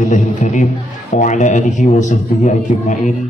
wajhillahil karim wa ala alihi wa sahbihi ajma'in.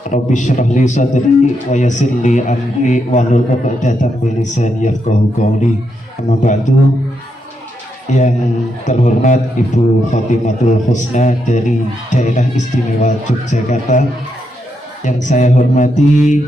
Rabbi syrah li sadri wa yassir li amri wahlul 'uqdatam min lisani yafqahu qawli. Amma ba'du. Yang terhormat Ibu Khotimatul Husna dari Daerah Istimewa Yogyakarta, yang saya hormati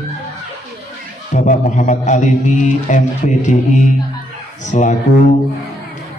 Bapak Muhammad Alimi MPDI selaku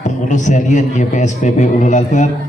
pengurus harian YPSPP Ulul Albab,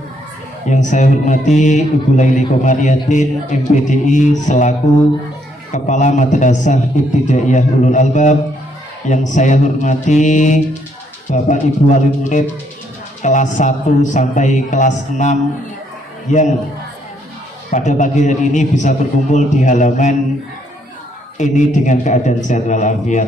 yang saya hormati Ibu Laili Komariatin MPDI selaku Kepala Madrasah Ibtidaiyah Ulul Albab, yang saya hormati Bapak Ibu wali murid kelas 1 sampai kelas 6 yang pada pagi hari ini bisa berkumpul di halaman ini dengan keadaan sehat walafiat.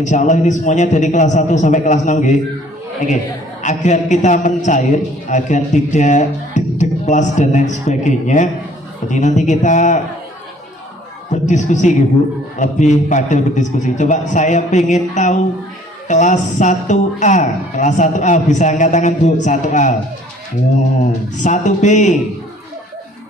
Insya Allah ini semuanya dari kelas 1 sampai kelas 6 gitu. Oke, agar kita mencair, agar tidak deg-deg plus dan lain sebagainya. Jadi nanti kita berdiskusi gitu, lebih pada berdiskusi. Coba saya pengen tahu kelas 1A. Kelas 1A bisa angkat tangan Bu. 1A. 1B,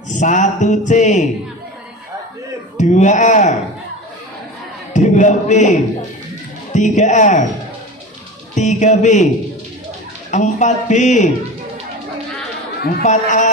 1C, 2A, 2B, 3A, 3B, 4B, 4A.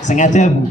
Sengaja Bu.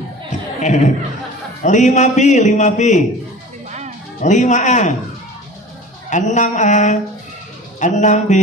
5B, 5B, 5A, 6A, 6B.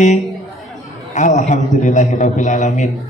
Alhamdulillahirabbil alamin.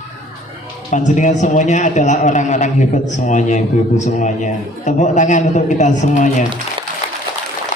Panjenengan semuanya adalah orang-orang hebat semuanya, ibu-ibu semuanya. Tepuk tangan untuk kita semuanya.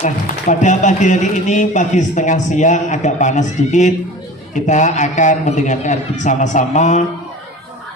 Nah, pada pagi hari ini, pagi setengah siang agak panas sedikit, kita akan mendengarkan bersama-sama.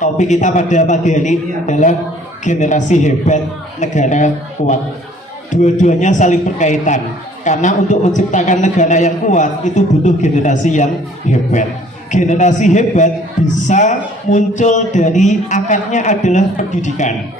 Topik kita pada pagi hari ini adalah generasi hebat, negara kuat. Dua-duanya saling berkaitan. Karena untuk menciptakan negara yang kuat itu butuh generasi yang hebat. Generasi hebat bisa muncul dari akarnya adalah pendidikan.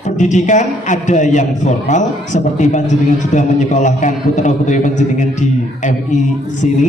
Pendidikan ada yang formal seperti panjenengan sudah menyekolahkan putra-putri panjenengan di MI sini.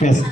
Best.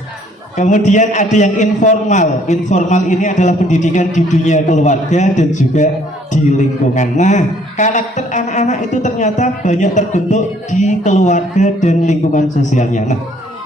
Kemudian ada yang informal. Informal ini adalah pendidikan di dunia keluarga dan juga di lingkungan. Nah, karakter anak-anak itu ternyata banyak terbentuk di keluarga dan lingkungan sosialnya. Nah,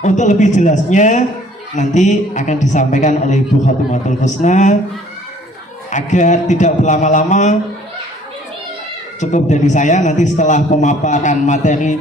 untuk lebih jelasnya nanti akan disampaikan oleh Ibu Khotimatul Husna. Agar tidak berlama-lama, cukup dari saya. Nanti setelah pemaparan materi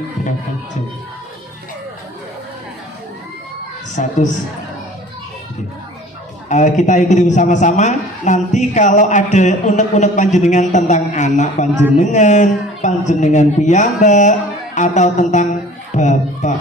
kita ikuti bersama-sama. Nanti kalau ada unek-unek panjenengan tentang anak panjenengan, panjenengan piyambak, atau tentang bapak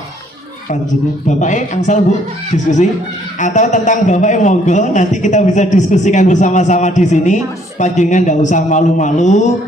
panjenengan, angsal Bu diskusi, atau tentang bapak monggo, nanti kita bisa diskusikan bersama-sama di sini. Panjenengan tidak usah malu-malu,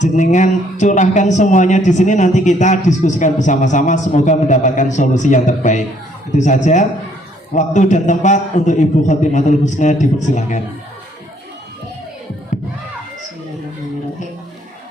jenengan curahkan semuanya di sini, nanti kita diskusikan bersama-sama. Semoga mendapatkan solusi yang terbaik. Itu saja. Waktu dan tempat untuk Ibu Khotimatul Husna dipersilakan.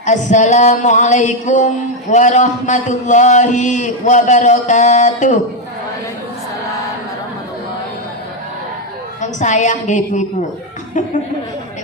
Assalamualaikum warahmatullahi wabarakatuh. Waalaikumsalam warahmatullahi wabarakatuh. Om sayang nggih ibu-ibu.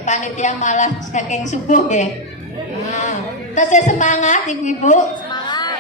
Panitia malah saking subuh nggih. Nah, tesih semangat ibu-ibu.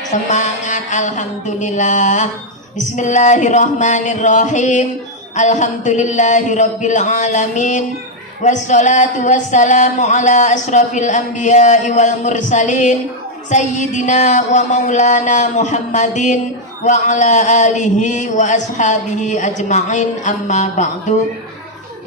Semangat, alhamdulillah. Bismillahirrahmanirrahim. Alhamdulillahirabbil alamin. Wassalatu wassalamu ala asrafil anbiya'i wal mursalin Sayyidina wa maulana Muhammadin wa ala alihi wa ashabihi ajma'in, amma ba'du.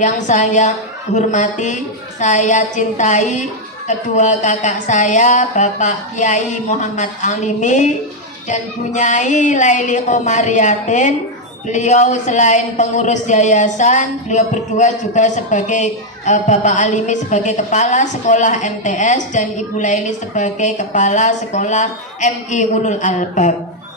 Yang saya hormati, saya cintai kedua kakak saya, Bapak Kiai Muhammad Alimi dan Bu Nyai Laili Komariatin. Beliau selain pengurus yayasan, beliau berdua juga sebagai Bapak Alimi sebagai kepala sekolah MTS dan Ibu Laili sebagai kepala sekolah MI Ulul Albab.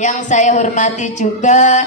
Yang saya hormati juga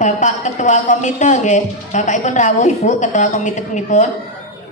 Bapak Ketua Komite nggih. Bapak Ibu rawuh Ibu Ketua Komite punipun.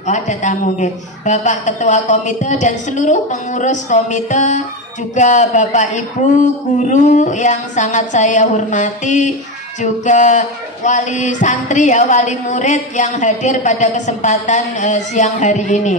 Oh, ada tamu nggih. Bapak Ketua Komite dan seluruh pengurus komite, juga Bapak Ibu guru yang sangat saya hormati, juga wali santri ya, wali murid yang hadir pada kesempatan siang hari ini.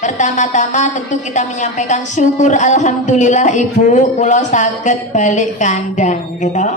Pertama-tama tentu kita menyampaikan syukur alhamdulillah Ibu kula saged balik kandang gitu.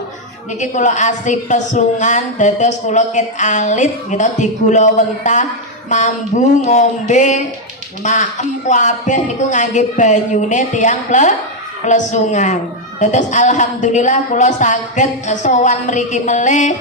Niki kula asli pesungan dados kula ket alit gitu digula wentah mambu ngombe maem kabeh niku ngangge banyune tiyang plesungan. Dados alhamdulillah kula saged sowan mriki melih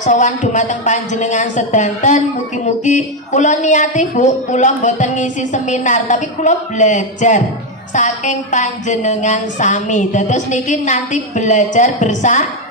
sowan dumateng panjenengan sedanten. Mugi-mugi kula niati Bu, kula mboten ngisi seminar tapi kula belajar saking panjenengan sami. Dados niki nanti belajar bersama.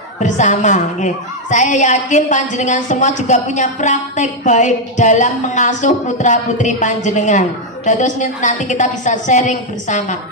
Okay. Saya yakin panjenengan semua juga punya praktek baik dalam mengasuh putra-putri panjenengan. Dados nanti kita bisa sharing bersama.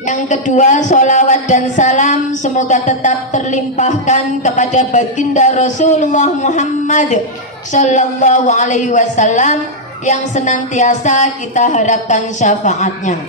Yang kedua, sholawat dan salam semoga tetap terlimpahkan kepada baginda Rasulullah Muhammad Sallallahu Alaihi Wasallam yang senantiasa kita harapkan syafaatnya.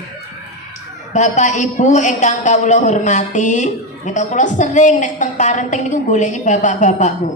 Bapak Ibu ingkang kawula hormati, kita kula sering nek teng parenting niku goleki bapak-bapak Bu.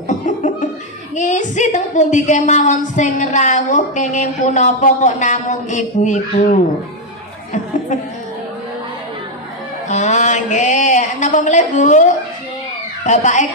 Ngisi teng pundi kemawon sing rawuh kenging punapa kok namung ibu-ibu. Nggih, napa melih Bu? Bapak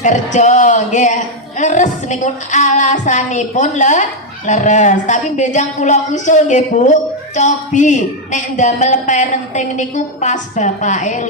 kerja, nggih. Leres niku alasanipun leres. Tapi benjang kula usul nggih Bu, cobi nek ndamel parenting niku pas bapake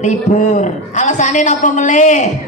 libur. Alasane napa melih?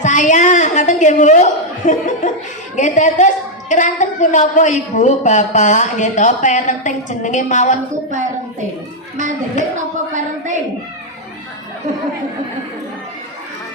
Saya ngaten nggih Bu. Nggih terus keranten punapa Ibu, Bapak nggih to parenting jenenge mawon ku parenting. Mandiri napa parenting?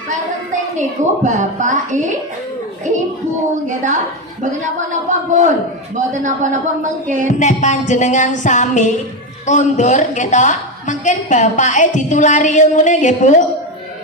Parenting niku bapak ibu nggih to. Mboten napa-napa pun. Mboten napa-napa mungkin nek panjenengan sami kondur nggih to, mungkin bapake ditulari ilmune nggih Bu.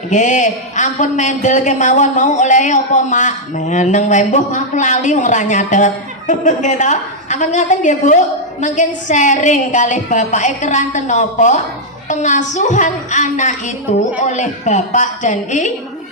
Nggih, ampun mendel kemawon mau oleh apa Mak? Meneng wae mbuh aku lali wong ora nyatet. Nggih to? Ampun ngaten nggih Bu. Mungkin sharing kalih bapake keranten napa pengasuhan anak itu oleh bapak dan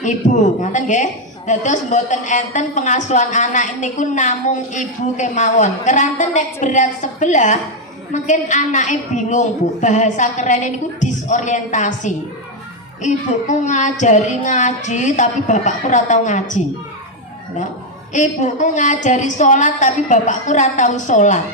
ibu. Ngaten nggih. Dados mboten enten pengasuhan anak niku namung ibu kemawon. Keranten nek berat sebelah mungkin anake bingung Bu. Bahasa kerene niku disorientasi. Ibuku ngajari ngaji tapi bapakku ora tau ngaji. Nah, ibuku ngajari sholat tapi bapakku ora tau sholat.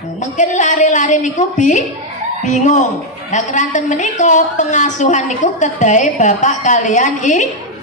Mungkin lari-lari niku bingung. Nah keranten menika pengasuhan niku kedahe bapak kalian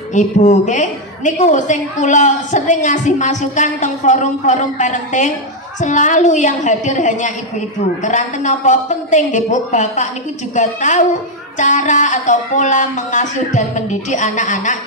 ibu, nggih. Niku sing kula sering ngasih masukan teng forum-forum parenting, selalu yang hadir hanya ibu-ibu. Keranten napa penting nggih Bu, bapak niku juga tahu cara atau pola mengasuh dan mendidik anak-anak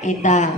kita.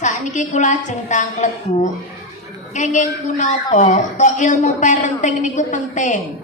Sakniki kula ajeng tanglet Bu. Kenging punapa kok ilmu parenting niku penting?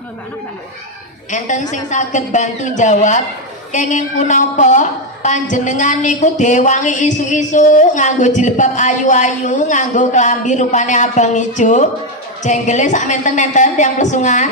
Enten sing saged bantu jawab. Kenging punapa panjenengan niku dewangi isu-isu nganggo jilbab ayu-ayu, nganggo klambi rupane abang ijo, jenggele sak menten-menten tiyang plesungan.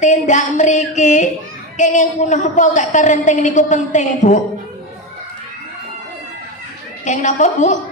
Tindak mriki kenging punapa gak parenting niku penting Bu? Kenging napa Bu?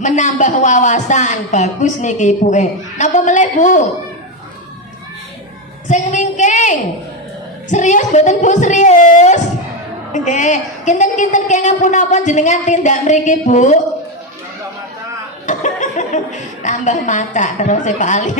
Menambah wawasan. Bagus niki ibuke. Napa melih Bu? Sing wingking. Serius mboten Bu, serius? Nggih. Kinten-kinten kenging punapa jenengan tindak mriki Bu? Tambah mata terus Pak Ali.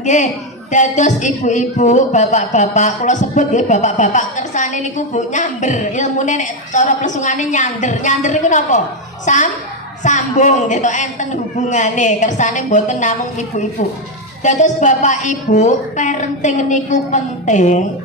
Nggih. Dados ibu-ibu, bapak-bapak, kula sebut nggih bapak-bapak kersane niku Bu nyamber, ilmune nek cara plesungane nyander. Nyander niku napa? Sambung gitu, enten hubungane. Kersane mboten namung ibu-ibu. Dados bapak ibu, parenting niku penting.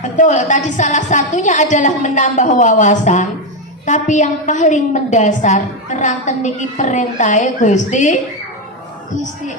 Betul, tadi salah satunya adalah menambah wawasan. Tapi yang paling mendasar, keranten niki perintahe Gusti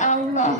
Allah.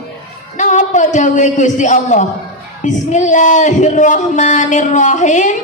Napa dawuhe Gusti Allah? Bismillahirrahmanirrahim.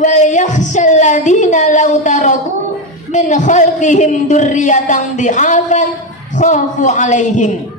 Wal yakhshal ladina law taraku min khalfihim dzurriyyatan dhi'afan khafu 'alaihim.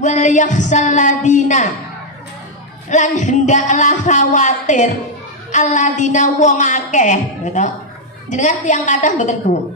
Wal yakhshal ladina, lan hendaklah khawatir alladzina wong akeh gitu. Jenengan tiyang kathah mboten Bu?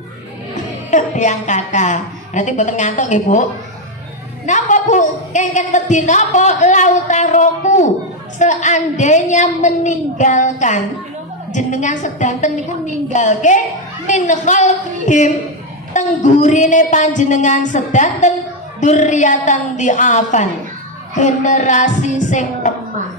tiang kata. Berarti mboten ngantuk nggih, Bu. Napa Bu? Kengken kedhi napa lautaroku seandainya meninggalkan jenengan sedanten niku ninggalke min khalqihim tenggurine panjenengan sedanten durriyatan diafan generasi sing lemah.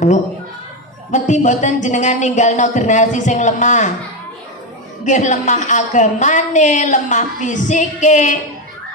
Bu, wedi mboten jenengan ninggalno generasi sing lemah. Nggih lemah agamane, lemah fisike,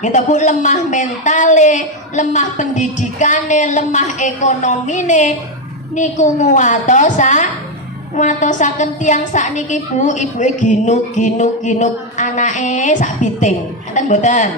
gitu Bu, lemah mentale, lemah pendidikane, lemah ekonomine. Niku nguwatosaken tiyang sakniki Bu, ibuke ginuk anake sak biting. Enten mboten?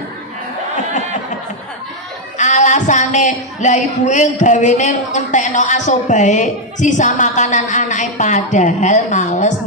Alasane lah ibuke gawene ngentekno asobae sisa makanan anake padahal males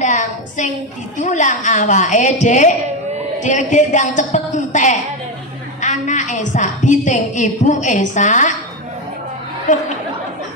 ndang sing ditulang awake dhewe ndang cepet entek anake sak biting ibuke sak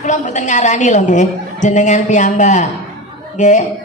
kula mboten ngarani lho nggih jenengan piyambak nggih.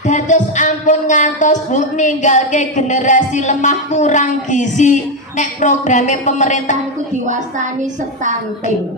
Dados ampun ngantos Bu ninggalke generasi lemah kurang gizi. Nek programe pemerintah itu diwastani stunting.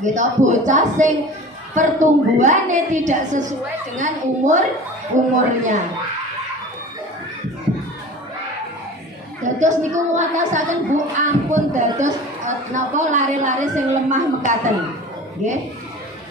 Gitu, bocah sing pertumbuhannya tidak sesuai dengan umurnya. Dados niku nguwatasaken Bu ampun dados napa lari-lari sing lemah mekaten. Nggih.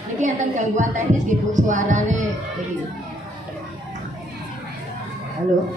Niki enten gangguan teknis nggih Bu suarane iki. Halo.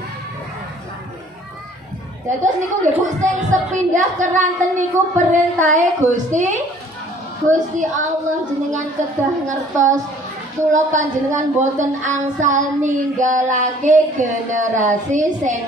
Dados niku nggih Bu sing sepindah keranten niku perintahe Gusti Allah jenengan kedah ngertos kula panjenengan boten angsal ninggalake generasi sing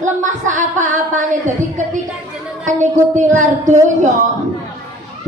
lemah saapa-apane. Dadi ketika jenengan niku tilar donya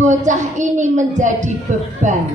bocah ini menjadi beban.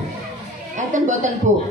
Enten boten Bu?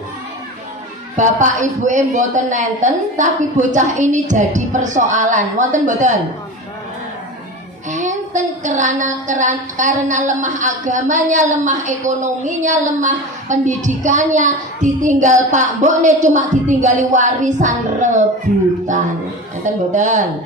Bapak ibu mboten nenten tapi bocah ini jadi persoalan. Wonten mboten? Enten karena lemah agamanya, lemah ekonominya, lemah pendidikannya, ditinggal Pak Mbokne cuma ditinggali warisan rebutan. Enten mboten?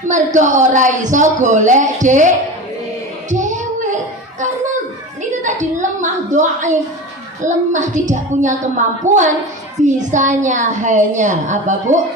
Mergo ora iso golek dhewe karena niku tadi lemah dhaif. Lemah tidak punya kemampuan, bisanya hanya apa Bu?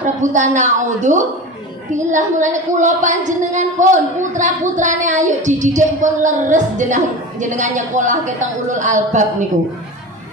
Rebutan naudzu billah. Mulane kula panjenengan pun putra-putrane ayo dididik pun leres jenengan nyekolahke teng ulul albab niku.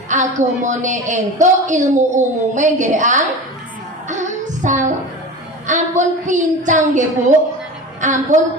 Agamane entuk, ilmu umume nggih angsal. Ampun pincang nggih Bu. Ampun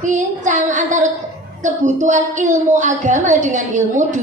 pincang antara kebutuhan ilmu agama dengan ilmu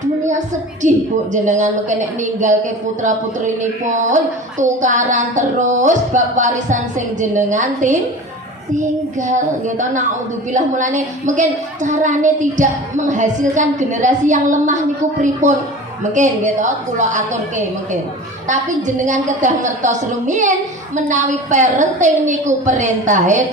dunia sedih Bu jenengan nek ninggalke putra-putrinipun tukaran terus bab warisan sing jenengan tinggal gitu. Naudzubillah. Mulane mungkin carane tidak menghasilkan generasi yang lemah niku pripun mungkin gitu kula aturke mungkin, tapi jenengan kedah ngertos rumiyin menawi parenting niku perintahe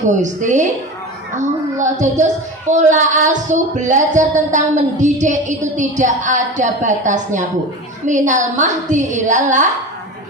Gusti Allah. Dados pola asuh belajar tentang mendidik itu tidak ada batasnya Bu. Minal mahdi ilalah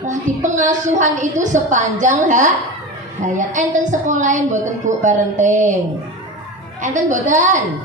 lahdi, pengasuhan itu sepanjang hayat. Enten sekolahin mboten Bu parenting? Enten mboten?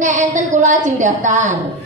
Nek enten kula ajeng daftar.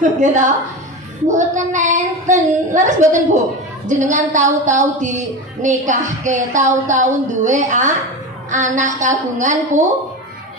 Gitu. Mboten enten. Leres mboten Bu? Jenengan tahu-tahu di nikahke, tahu-tahu duwe anak kagungan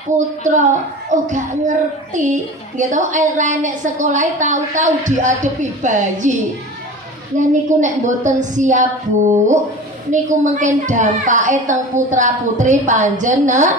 putra, gak ngerti gitu. Enek sekolah tahu-tahu diadepi bayi. Lah niku nek mboten siap Bu, niku mungkin dampake teng putra-putri panjenengan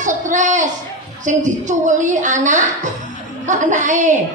stres sing dicuweli anake.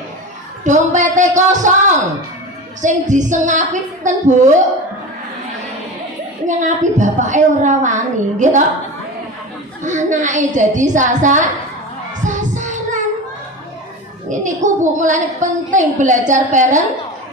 Dompete kosong sing disengapi ten Bu. Nyengapi bapake ora wani nggih to. Anake jadi sasaran. Ini ku Bu mulane penting belajar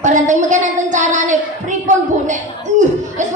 parenting mungkin enten carane pripun Bu nek wis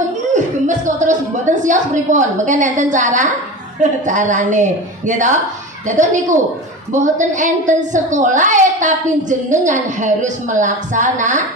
gemes kok terus mboten siap pripun. Mungkin enten carane nggih to. Dados niku Mboten enten sekolah tapi jenengan harus melaksanakan.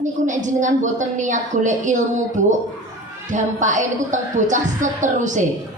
Niku nek jenengan mboten niat golek ilmu, Bu, dampake niku teng bocah seteruse.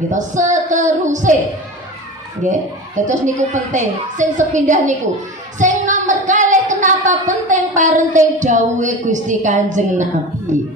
Gitu, seteruse. Nggih. Terus niku penting. Sing sepindah niku. Sing nomor kalih kenapa penting parenting dawuhe Gusti Kanjeng Nabi.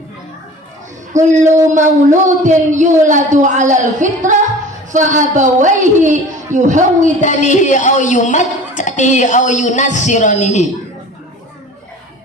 Kullu mauludin yuladu 'alal fitrah fa abawaihi yuhawwidanihi aw yumattanihi aw yunassiranihi.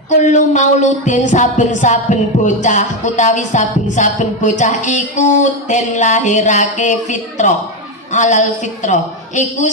Kullu mauludin saben-saben bocah utawi saben-saben bocah iku den lahirake fitrah, 'alal fitrah. Iku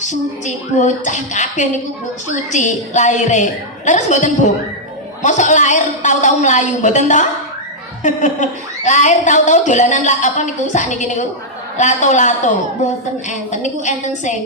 suci bocah kabeh niku Bu suci lahire. Leres mboten Bu? Mosok lahir tau-tau melayu mboten to? Lahir tahu-tahu dolanan apa niku sakniki niku lato-lato mboten enten niku enten sing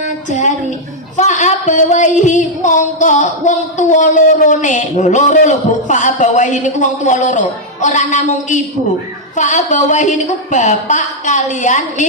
ngajari fa abawaihi mongko wong tuwa lorone loro lho Bu fa abawaihi niku wong tuwa loro ora namung ibu fa abawaihi niku bapak kalian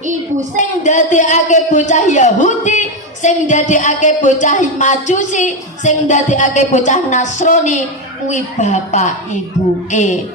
ibu sing ndadekake bocah Yahudi, sing ndadekake bocah Majusi, sing ndadekake bocah Nasrani kuwi bapak ibuke.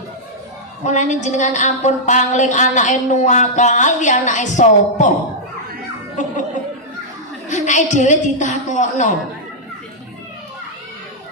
Mulane jenengan ampun pangling anake nuwakal wi anake sapa? Anake dhewe ditakokno.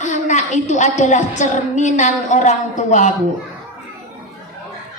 Anak itu adalah cerminan orang tua, Bu.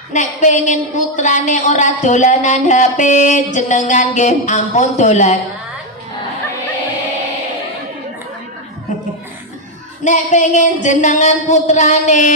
Nek pengen putrane ora dolanan HP, jenengan nggih ampun dolan. Nek pengen jenengan putrane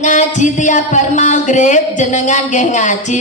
ngaji tiap bar maghrib, jenengan nggih ngaji.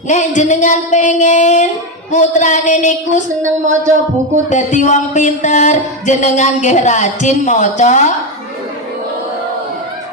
Nek jenengan pengen putrane niku seneng maca buku dadi wong pinter, jenengan nggih rajin maca.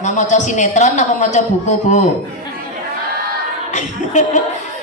Maca sinetron apa maca buku, Bu?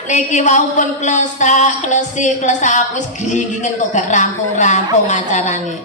Niki wau pun klesak aku wis gringgingen kok gak rampung-rampung acarane.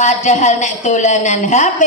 Padahal nek dolanan HP,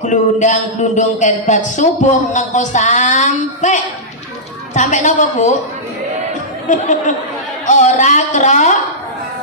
glundang-glundung kerbat subuh ngengko sampai napa, Bu?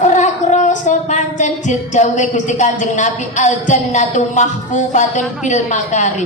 Ora krasa pancen dawuhe Gusti Kanjeng Nabi al jannatu mahfufatun bil makari.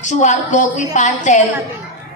Swarga kuwi pancen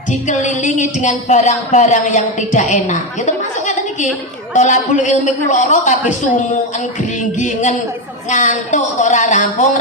dikelilingi dengan barang-barang yang tidak enak. Ya termasuk ngeten iki. Tolabul ilmi ku loro kabeh sumuken gringgingen ngantuk kok ora rampung.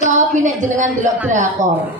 Coba nek jenengan delok drakor.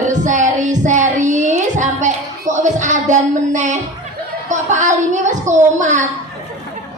Berseri-seri sampai kok wis adan meneh. Kok Pak Alimi wis komat.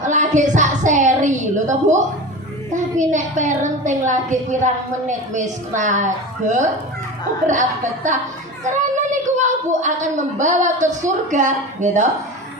Lagi sak seri lho to, Bu. Tapi nek parenting lagi pirang menit wis rageh, ora betah. Karena niku Bu akan membawa ke surga, gitu.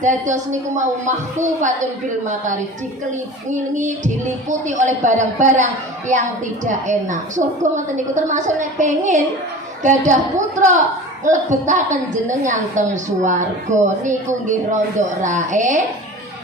Dados niku mau mahfufatun bil makari, dikelilingi, diliputi oleh barang-barang yang tidak enak. Surga ngoten niku termasuk nek pengen gadah putra nglebetaken jenengan teng swarga niku nggih rondok rae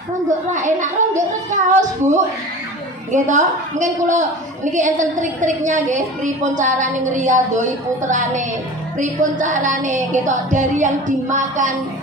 nak rondok kaos, Bu. Gitu, mungkin kula niki enten trik-triknya nggih, pripun carane ngriadoi putrane, pripun carane gitu dari yang dimakan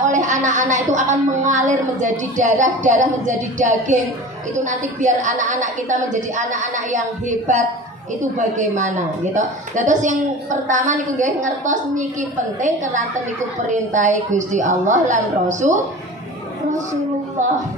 oleh anak-anak itu akan mengalir menjadi darah menjadi daging. Itu nanti biar anak-anak kita menjadi anak-anak yang hebat. Itu bagaimana gitu. Terus yang pertama niku nggih ngertos niki penting karena niku perintah Gusti Allah lan Rasulullah,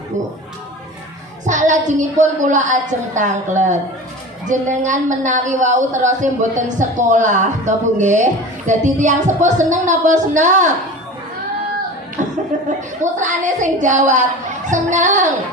Bu. Salajengipun kula ajeng tanglet. Jenengan menawi wau terus mboten sekolah, to Bu nggih. Dadi tiyang sepuh seneng napa seneng? Putrane sing jawab, seneng.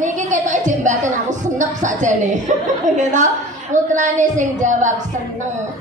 Niki ketoke jek mbaten aku senep sakjane. Gitu. Putrane sing jawab seneng.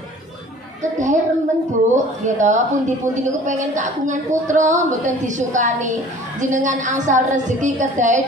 Kedahe remen, Bu, gitu. Pundi-pundi niku pengen kagungan putra mboten disukani. Jenengan angsal rezeki kedahe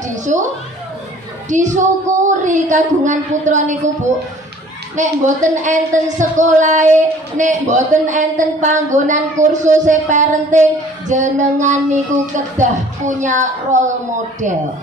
disyukuri kagungan putra niku, Bu. Nek mboten enten sekolahe, nek mboten enten panggonan kursus parenting, jenengan niku kedah punya role model.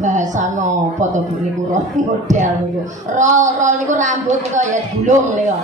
bahasa nopo to Bu niku role model niku. Rol niku rambut niku ya gulung niku.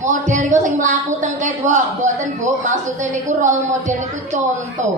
Model niku sing mlaku teng catwalk, mboten Bu, maksude niku role model niku contoh.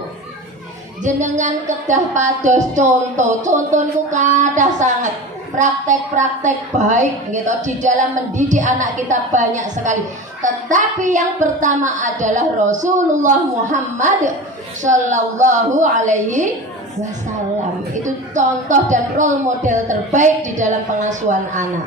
Jenengan kedah pados contoh niku kathah sangat. Praktek-praktek baik gitu di dalam mendidik anak kita banyak sekali. Tetapi yang pertama adalah Rasulullah Muhammad Sallallahu Alaihi Wasallam. Itu contoh dan role model terbaik di dalam pengasuhan anak.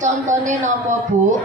Contohnya nopo Bu?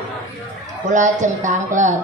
Kula ajeng tanglet.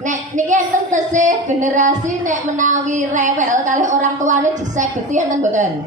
Nek niki enten tesih generasi nek menawi rewel kalih orang tuane disegeti enten mboten?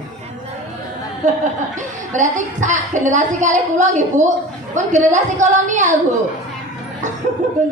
Berarti generasi kali kula nggih Bu, pun generasi kolonial Bu.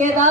Gitu.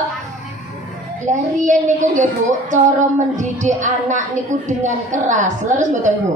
Lah riyen niku nggih Bu, cara mendidik anak niku dengan keras. Leres mboten Bu?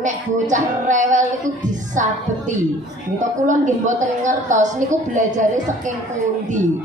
Nek bocah rewel niku disabeti. Niku kula nggih mboten ngertos niku belajare saking pundi.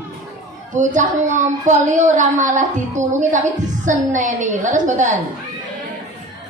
Bocah ngompol iki ora malah ditulungi tapi diseneni. Leres mboten?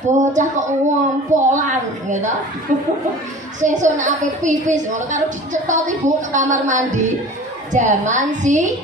Bocah kok ngompolan gitu. Sesuk nek ape pipis ngono karo dicethoti Bu nang kamar mandi. Jaman siyen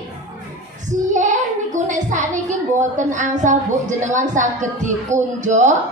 niku nek sakniki mboten angsal Bu jenengan saged dikunjara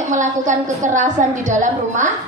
nek melakukan kekerasan di dalam rumah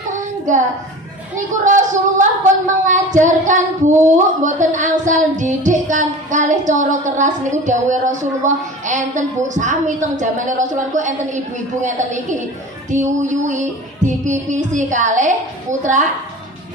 tangga. Niku Rasulullah pun mengajarkan Bu, mboten angsal didik kan kalih cara keras niku dawuhe Rasulullah enten Bu sami teng jamane Rasulullah ku enten ibu-ibu ngenten iki diuyui, dipipisi kalih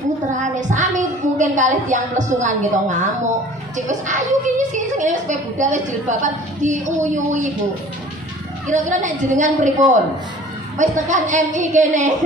putrane sami mungkin kalih tiang plesungan gitu ngamuk. Cek wis ayu ki sing wis budal wis jilbaban diuyui Bu. Kira-kira nek jenengan pripun? Wis tekan MI kene.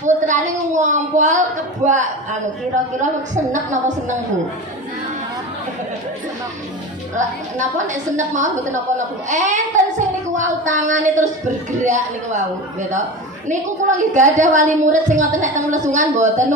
Putrane ngompol kebak kira-kira seneng napa seneng Bu? Napa nek seneng mawon mboten napa-napa. Enten sing niku wau tangane terus bergerak niku wau, gitu. Niku kula nggih gadah wali murid sing ngoten nek teng Lesungan mboten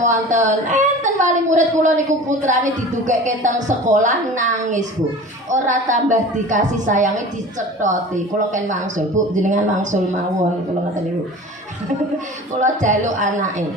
wonten. Enten wali murid kula niku putrane didugekke teng sekolah nangis Bu. Ora tambah dikasih sayange dicethoti. Kula ken wangsul Bu, jenengan wangsul mawon kula ngoten niku. Kula jaluk anake.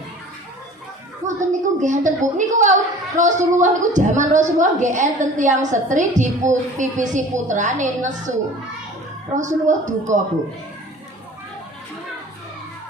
Ngoten niku nggih enten Bu. Niku wau Rasulullah niku jaman Rasulullah nggih enten tiyang setri dipipisi putrane nesu. Rasulullah duka Bu.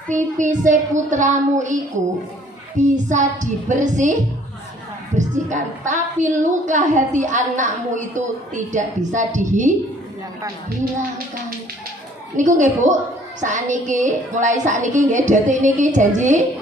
Pipise putramu iku bisa bersihkan, tapi luka hati anakmu itu tidak bisa dihilangkan. Niku nggih Bu, mulai sakniki nggih detik niki janji.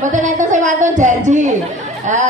Mboten enten sing wantun janji.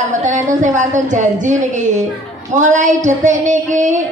Mboten enten sing wantun janji niki. Mulai detik niki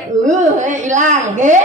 ilang nggih.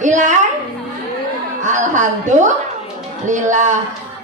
Ilang. Alhamdulillah.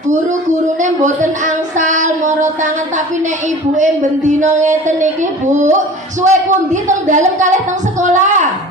Guru-gurune mboten angsal mara tangan tapi nek ibuke bendina ngeten iki Bu, suwe pundi teng dalem kalih teng sekolah?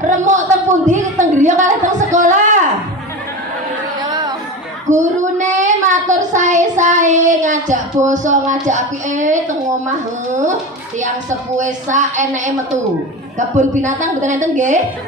Remuk teng pundi teng griya kalih teng sekolah? Gurune matur sae-sae ngajak basa ngajak apike teng omah tiyang sepuhe sak eneke metu. Kebun binatang mboten enten nggih?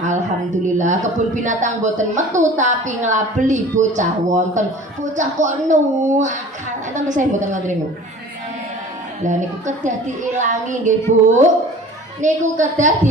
Alhamdulillah kebun binatang boten metu tapi nglabeli bocah wonten. Bocah kok nuwakal. Enten saya mboten ngoten niku. Lah niku kedah diilangi nggih Bu. Niku kedah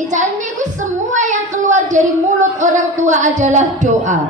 ical niku semua yang keluar dari mulut orang tua adalah doa.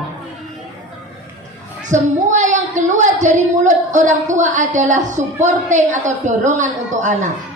Semua yang keluar dari mulut orang tua adalah supporting atau dorongan untuk anak.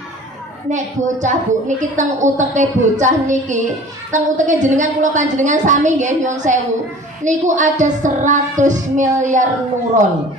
Nek bocah Bu niki teng uteke bocah niki, teng uteke jenengan kula panjenengan sami nggih nyuwun sewu. Niku ada 100 miliar nuron.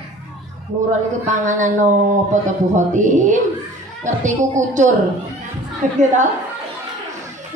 Nuron iki panganan napa to Bu Khotim? Ngerti ku kucur. Gitu.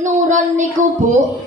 Nuron niku Bu,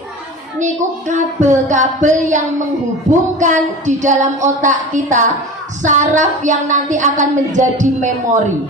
niku kabel-kabel yang menghubungkan di dalam otak kita saraf yang nanti akan menjadi memori.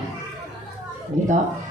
Gitu.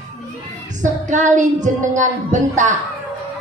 Sekali jenengan bentak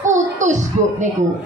putus Bu niku.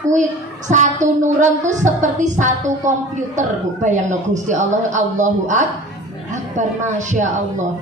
Kuwi satu nuron tuh seperti satu komputer Bu. Bayangno Gusti Allah, Allahu Akbar, Masya Allah.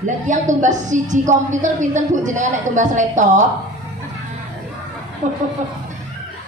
Lah yang tumbas siji komputer pinten Bu jenengan nek tumbas laptop?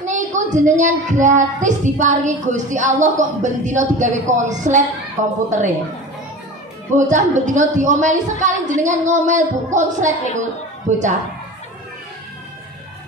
Niku jenengan gratis diparingi Gusti Allah kok bendina digawe konslet komputere. Bocah bendina diomeli sekali jenengan ngomel Bu konslet niku bocah.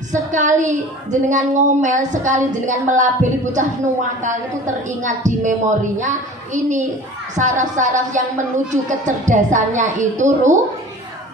Sekali jenengan ngomel, sekali jenengan melabeli bocah nuwakal itu teringat di memorinya ini saraf-saraf yang menuju kecerdasannya itu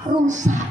rusak.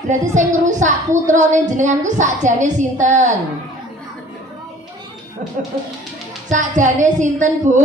Berarti saya ngerusak putrane jenengan ku sakjane sinten? Sakjane sinten Bu?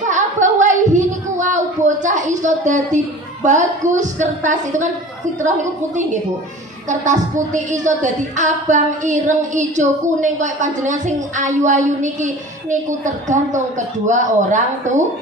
Pak Abawaihi niku wau bocah iso dadi bagus kertas itu kan fitrah niku putih nggih Bu. Kertas putih iso dadi abang, ireng, ijo, kuning koyo panjenengan sing ayu-ayu niki niku tergantung kedua orang tua.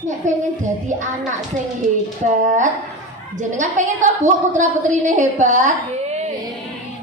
Nek pengen dadi anak sing hebat, jenengan pengen to Bu putra-putrine hebat?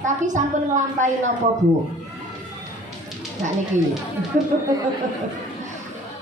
Tapi sampun nglampahi napa Bu? Sak niki.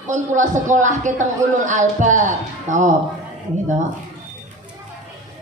Pun kula sekolahke teng Ulul Albab. Toh, gitu.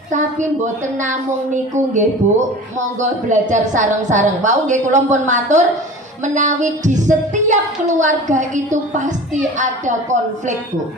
Tapi mboten namung niku nggih Bu, monggo belajar sareng-sareng. Wau nggih kula pun matur menawi di setiap keluarga itu pasti ada konflik Bu.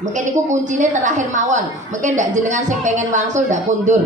Mungkin niku kuncine terakhir mawon. Mungkin ndak jenengan sing pengen wangsul ndak kundur.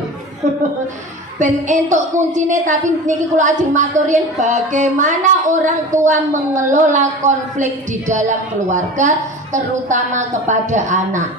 Ben entuk kuncine tapi niki kula ajeng matur yen bagaimana orang tua mengelola konflik di dalam keluarga terutama kepada anak.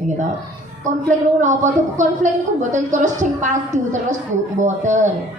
Gitu. Konflik lu napa tuh konflik niku mboten terus sing padu terus Bu, mboten.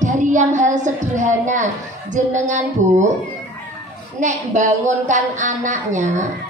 Dari yang hal sederhana jenengan Bu nek bangunkan anaknya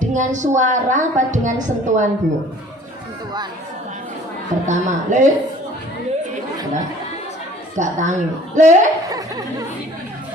dengan suara apa dengan sentuhan Bu? Sentuhan. Pertama, le. Nah, gak tangi. Le.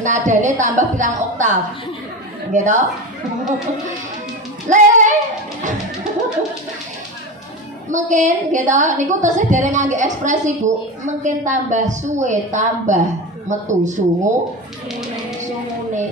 Nadane tambah pirang oktav. Gitu. Le. Mungkin gitu, niku tesih dereng ngangge ekspresi Bu. Mungkin tambah suwe, tambah metu sungune.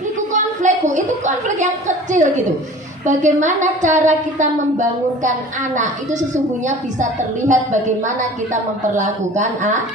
Niku konflik Bu, itu konflik yang kecil gitu. Bagaimana cara kita membangunkan anak itu sesungguhnya bisa terlihat bagaimana kita memperlakukan anak.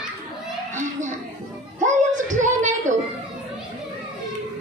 Hal yang sederhana itu.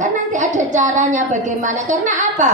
Kan nanti ada caranya bagaimana. Karena apa?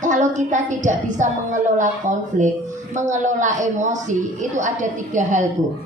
Kalau kita tidak bisa mengelola konflik, mengelola emosi, itu ada 3 hal Bu.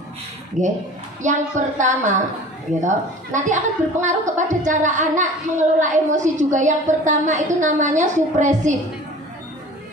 Okay? Yang pertama, gitu, nanti akan berpengaruh kepada cara anak mengelola emosi juga. Yang pertama itu namanya supresif.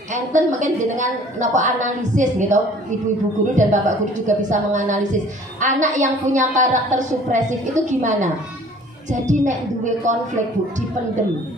Enten mungkin dengan napa analisis gitu, ibu-ibu guru dan bapak guru juga bisa menganalisis. Anak yang punya karakter supresif itu gimana? Jadi nek duwe konflik Bu dipendem.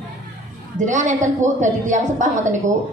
Jenengan enten Bu dadi tiyang sepah ngoten niku.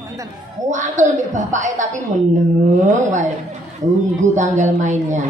Wonten. Muangkel mbek bapake tapi meneng wae. Tunggu tanggal mainnya.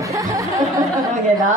Gitu.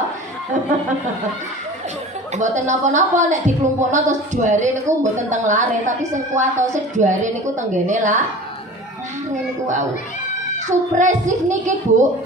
Mboten napa-napa nek diklumpukno terus juare niku mboten teng lare tapi sing kuatose juare niku tenggene lah. Lare niku wau. Supresif niki Bu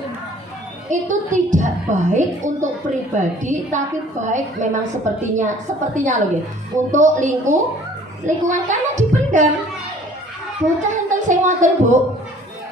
itu tidak baik untuk pribadi tapi baik memang sepertinya loh nggih untuk lingkungan karena dipendam. Bocah enten sing ngoten Bu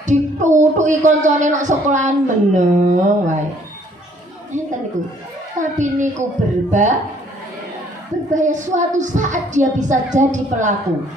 ditutuki kancane nek sekolahan meneng wae. Enten niku. Tapi niku berbahaya suatu saat dia bisa jadi pelaku.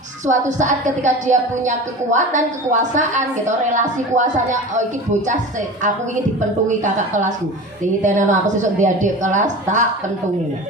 Suatu saat ketika dia punya kekuatan, kekuasaan gitu, relasi kuasanya, oh iki bocah aku ingin dipentungi kakak kelasku. Ditenono aku sesuk di adik kelas tak pentungi.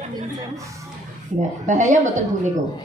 Nah, bahaya mboten Bu niku.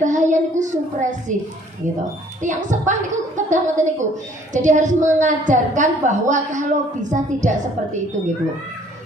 Bahaya niku supresif gitu. Tiang sepah niku kedah ngoten niku. Jadi harus mengajarkan bahwa kalau bisa tidak seperti itu gitu.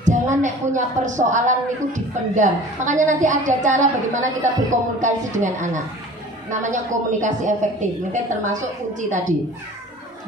Jangan nek punya persoalan niku dipendam. Makanya nanti ada cara bagaimana kita berkomunikasi dengan anak. Namanya komunikasi efektif, mungkin termasuk kunci tadi.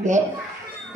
Oke.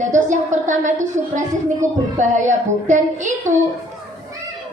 Terus yang pertama itu supresif niku berbahaya Bu. Dan itu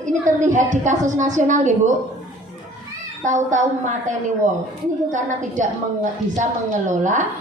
ini terlihat di kasus nasional nggih Bu. Tahu-tahu mateni wong. Ini karena tidak bisa mengelola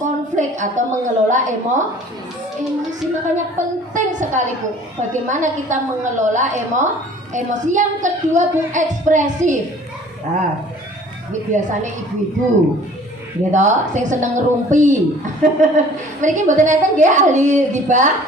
konflik atau mengelola emosi. Makanya penting sekali Bu. Bagaimana kita mengelola emosi. Yang kedua Bu ekspresif. Nah, biasanya ibu-ibu gitu, sing seneng ngerumpi. Mriki mboten enten nggih ahli gibah.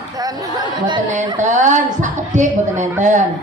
Mboten enten, sak kedhik mboten enten.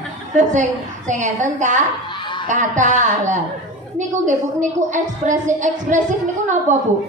Sing enten kata lah. Niku nggih Bu, niku ekspresif niku napa Bu?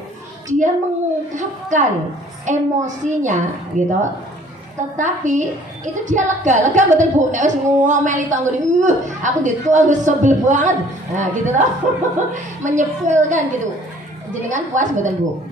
Dia mengungkapkan emosinya gitu. Tetapi itu dia lega mboten Bu, nek wis ngomeli tok ngene, aku ditu wis sebel banget. Nah, gitu loh. Menyebelkan gitu. Jenengan puas mboten Bu?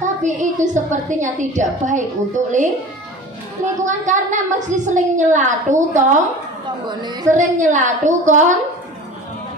Tapi itu sepertinya tidak baik untuk lingkungan karena mesti sering nyelatu sering nyelatu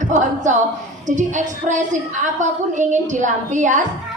konco. Jadi ekspresif apapun ingin dilampiaskan.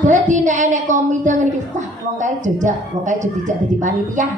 Jadi nek komite ngene iki wong kae dijak dadi panitia.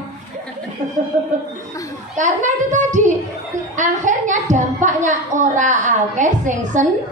Karena itu tadi akhirnya dampaknya ora akeh sing seneng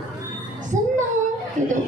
gitu.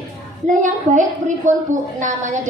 Lah yang baik pripun Bu? Namanya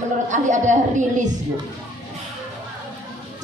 menurut ahli ada rilis Bu.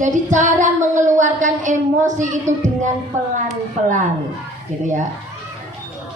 Jadi cara mengeluarkan emosi itu dengan pelan-pelan gitu ya.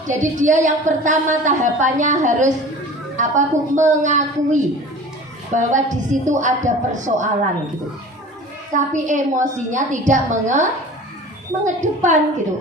Jadi dia yang pertama tahapannya harus apa Bu? Mengakui bahwa di situ ada persoalan gitu. Tapi emosinya tidak mengedepan gitu.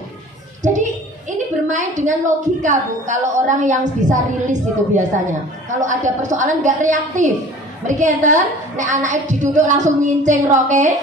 Jadi ini bermain dengan logika Bu. Kalau orang yang bisa rilis itu biasanya kalau ada persoalan nggak reaktif. Mriki enten nek anake diduduk langsung nyincing roke.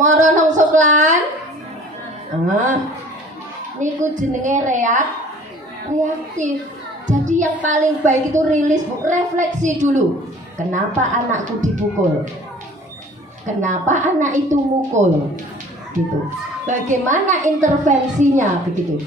Moro nang soklan. Niku jenenge reaktif. Jadi yang paling baik itu rilis Bu, refleksi dulu. Kenapa anakku dipukul? Kenapa anak itu mukul? Gitu. Bagaimana intervensinya begitu?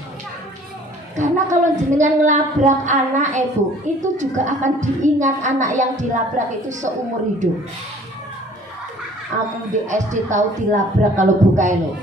Karena kalau jenengan ngelabrak anak Bu, itu juga akan diingat anak yang dilabrak itu seumur hidup. Aku di SD tahu dilabrak kalau buka ini.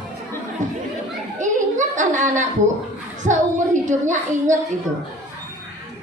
Ingat anak-anak Bu, seumur hidupnya ingat itu.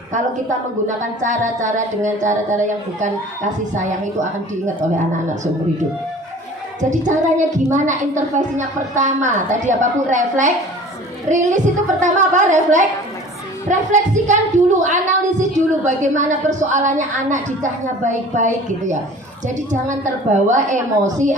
Kalau kita menggunakan cara-cara dengan cara-cara yang bukan kasih sayang itu akan diingat oleh anak-anak seumur hidup. Jadi caranya gimana intervensinya? Pertama tadi apa Bu? Rilis itu pertama apa? Refleksikan dulu, analisis dulu bagaimana persoalannya anak dicahnya baik-baik gitu ya. Jadi jangan terbawa emosi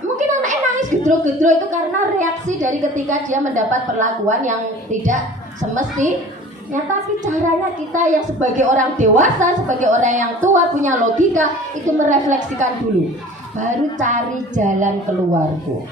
mungkin anaknya nangis gedro-gedro itu karena reaksi dari ketika dia mendapat perlakuan yang tidak semestinya. Tapi caranya kita yang sebagai orang dewasa, sebagai orang yang tua punya logika itu merefleksikan dulu. Baru cari jalan keluar Bu.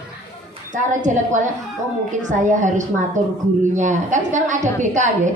Cara jalan keluarnya, mungkin saya harus matur gurunya. Kan sekarang ada BK ya,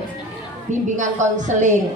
bimbingan konseling.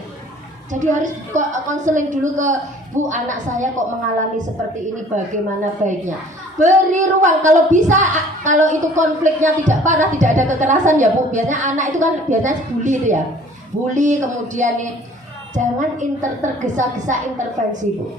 Jadi harus konseling dulu ke Bu, anak saya kok mengalami seperti ini, bagaimana baiknya. Beri ruang kalau bisa, kalau itu konfliknya tidak parah, tidak ada kekerasan ya Bu. Biasanya anak itu kan biasanya bully itu ya. Bully kemudian nih, jangan tergesa-gesa intervensi Bu.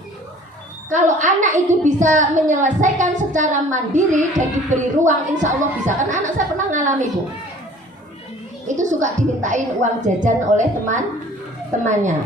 Kalau anak itu bisa menyelesaikan secara mandiri dan diberi ruang, insya Allah bisa. Kan anak saya pernah ngalami Bu, itu suka dimintain uang jajan oleh temannya.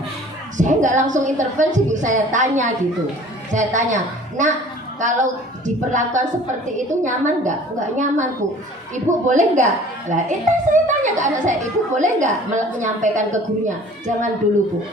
Saya nggak langsung intervensi Bu, saya tanya gitu. Saya tanya, nak kalau diperlakukan seperti itu nyaman nggak? Nggak nyaman Bu. Ibu boleh nggak? Lah itu saya tanya ke anak saya, ibu boleh nggak menyampaikan ke gurunya? Jangan dulu Bu.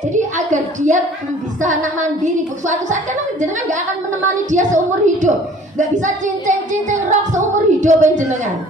Jadi agar dia bisa anak mandiri Bu. Suatu saat kan jenengan nggak akan menemani dia seumur hidup. Nggak bisa cincin rok seumur hidup jenengan.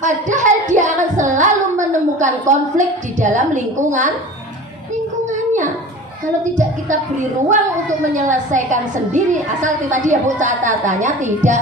Padahal dia akan selalu menemukan konflik di dalam lingkungannya. Kalau tidak kita beri ruang untuk menyelesaikan sendiri, asal tadi ya Bu catatannya tidak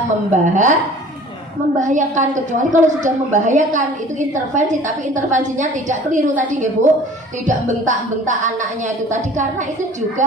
membahayakan, kecuali kalau sudah membahayakan itu intervensi, tapi intervensinya tidak keliru tadi ya Bu, tidak bentak-bentak anaknya itu tadi karena itu juga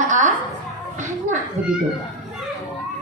anak begitu.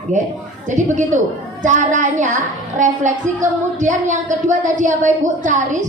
Oke. Jadi begitu caranya refleksi. Kemudian yang kedua tadi apa Ibu? Cari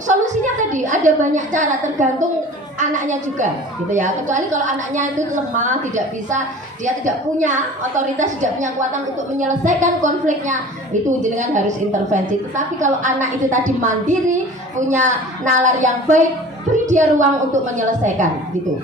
solusinya tadi ada banyak cara tergantung anaknya juga gitu ya. Kecuali kalau anaknya itu lemah, tidak bisa, dia tidak punya otoritas, tidak punya kekuatan untuk menyelesaikan konfliknya, itu jenengan harus intervensi. Tetapi kalau anak itu tadi mandiri, punya nalar yang baik, beri dia ruang untuk menyelesaikan gitu.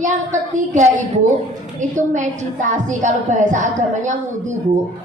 Yang ketiga Ibu, itu meditasi. Kalau bahasa agamanya wudu Bu.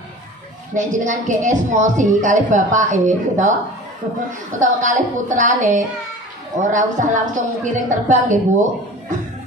Nek jenengan GS mosi kali bapak gitu. utawa kalih putrane ora usah langsung piring terbang nggih Bu.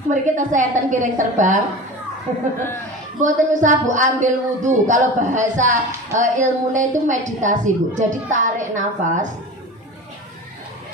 Mriki tesenten piring terbang. Mboten usah Bu ambil wudu. Kalau bahasa ilmunya itu meditasi Bu. Jadi tarik nafas.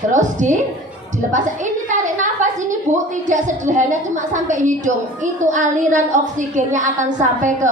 Terus dilepas. Ini tarik nafas ini Bu tidak sederhana cuma sampai hidung. Itu aliran oksigennya akan sampai ke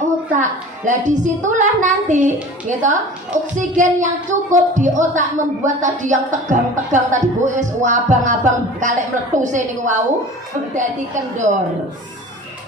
otak. Nah disitulah nanti gitu oksigen yang cukup di otak membuat tadi yang tegang-tegang tadi Bu wis abang-abang kalek mletuse niku wau dadi kendor.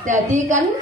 Dadi kan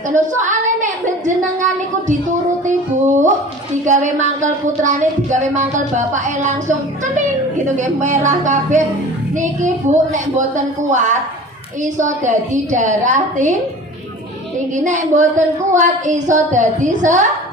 kalau soalnya nek jenengan niku dituruti Bu, digawe mangkel putrane, digawe mangkel bapake langsung cening gitu nggih merah kabeh. Niki Bu nek mboten kuat iso dadi darah tinggi, nek mboten kuat iso dadi stroke.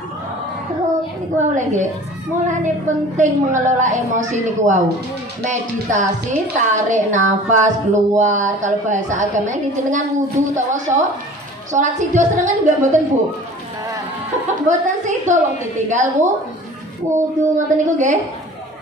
Niku wae nggih. Mulane penting mengelola emosi niku wau. Meditasi, tarik nafas, keluar. Kalau bahasa agama iki jenengan wudu utawa salat sido serengan enggak mboten Bu? Mboten sido wong ditinggal wudu ngoten niku nggih.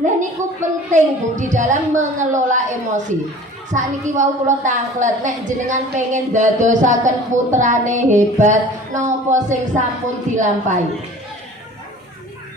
Lah niku penting Bu di dalam mengelola emosi. Sakniki wau kula tanglet nek jenengan pengen dadosaken putrane hebat napa sing sampun dilampahi.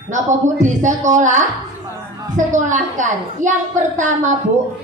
Napa Bu di sekolahkan. Yang pertama Bu,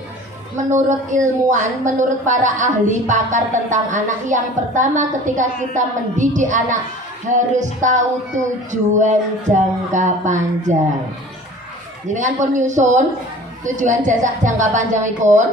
menurut ilmuwan, menurut para ahli pakar tentang anak, yang pertama ketika kita mendidik anak harus tahu tujuan jangka panjang. Jenengan pun nyusun tujuan jangka panjangipun.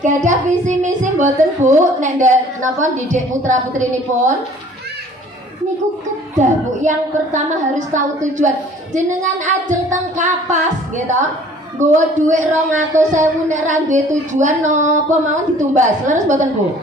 Gadah visi misi mboten Bu nek napa didik putra putrinipun niku kedah Bu. Yang pertama harus tahu tujuan. Jenengan ajeng teng kapas gitu nggawa dhuwit 200.000 nek ra duwe tujuan napa mawon ditumbas leres mboten Bu?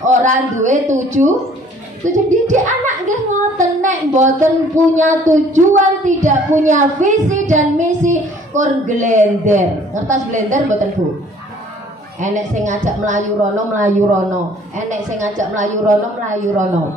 Ora duwe tujuan didik anak nggih ngoten nek mboten punya tujuan, tidak punya visi dan misi kur glender. Ngertos glender mboten Bu? Enek sing ngajak melayu rono, enek sing ngajak melayu rono.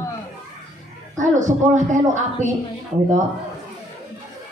Kalau sekolah kalau apik gitu.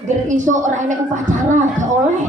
Ger iso ora enek upacara gak oleh.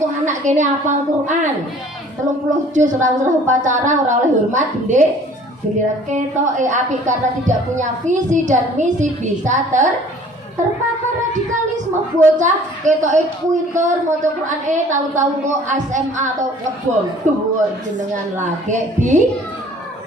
Kok anak kene hafal Quran 30 juz ora usah upacara, ora oleh hormat bendera ketok apik karena tidak punya visi dan misi bisa terpapar radikalisme. Bocah ketoke pinter maca Quran tahu-tahu kok SMA atau ngebom dhuwur jenengan lagi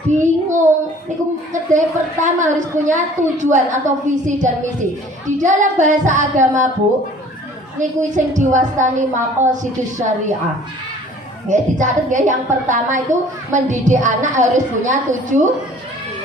bingung. Niku kedai pertama harus punya tujuan atau visi dan misi. Di dalam bahasa agama Bu niku sing diwastani maqasidus syariah. Ya dicatat ya, yang pertama itu mendidik anak harus punya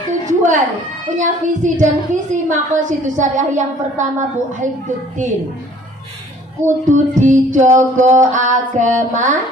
tujuan, punya visi dan visi. Maqasidus syariah yang pertama Bu hifdzuddin. Kudu dijogo agamane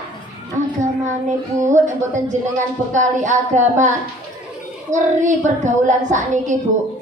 Bu, mboten jenengan bekali agama. Ngeri pergaulan sakniki Bu.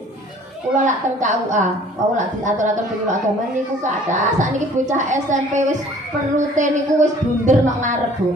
Kula lak teng KUA, wau lak diatur-atur pengurus agama niku kathah sakniki bocah SMP wis perute niku wis bunder nok ngarep Bu.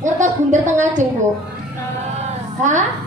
Ngertos bunder teng ajeng Bu? Hah?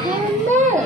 Hamil.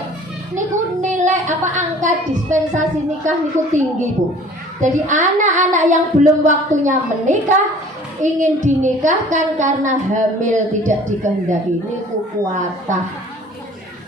Niku nilai angka dispensasi nikah niku tinggi Bu. Jadi anak-anak yang belum waktunya menikah ingin dinikahkan karena hamil tidak dikehendaki niku kuatah.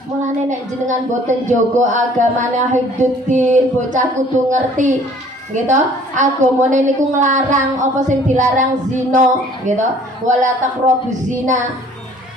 Mulane nek jenengan boten jaga agamane hifdzuddin, bocah kudu ngerti gitu. Agamane niku nglarang apa sing dilarang zina gitu. Wala taqrabuz zina.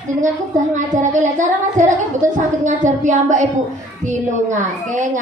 Jenengan kudu ngajarake. Lah cara ngajarake boten saged ngajar piyambake Bu. Dilungake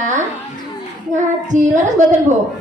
ngaji. Leres boten Bu?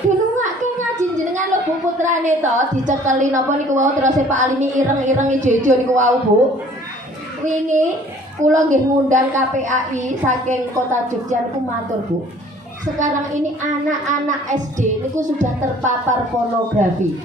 Dilungake ngaji jenengan lho Bu putrane to dicekeli napa niku wau terus Pak Alimi ireng-ireng ijo-ijo niku wau Bu. Wingi kula nggih ngundang KPAI saking Kota Jogja niku matur Bu. Sekarang ini anak-anak SD niku sudah terpapar pornografi.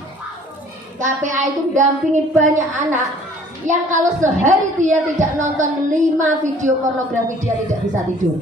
KPAI itu dampingi banyak anak yang kalau sehari dia tidak nonton 5 video pornografi dia tidak bisa tidur.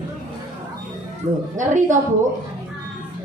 Loh, ngeri toh Bu?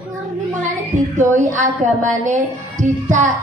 Ngeri. Mulane didoi agamane,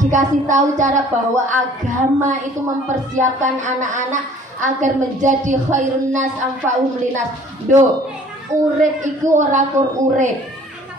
dikasih tahu cara bahwa agama itu mempersiapkan anak-anak agar menjadi khairun nas anfa'uhum linas. Do urip iku ora kur urip.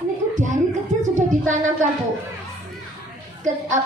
Niku ditanamkan Bu.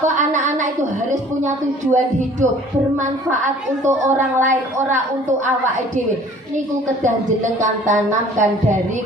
Anak-anak itu harus punya tujuan hidup, bermanfaat untuk orang lain, ora untuk awake dhewe. Niku kedah jenengan tanamkan dari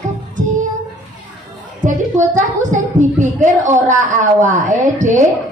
kecil. Jadi bocahku sing dipikir ora awake dhewe.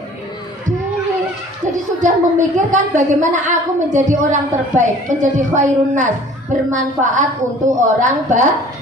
Jadi sudah memikirkan bagaimana aku menjadi orang terbaik, menjadi khairun nas, bermanfaat untuk orang banyak.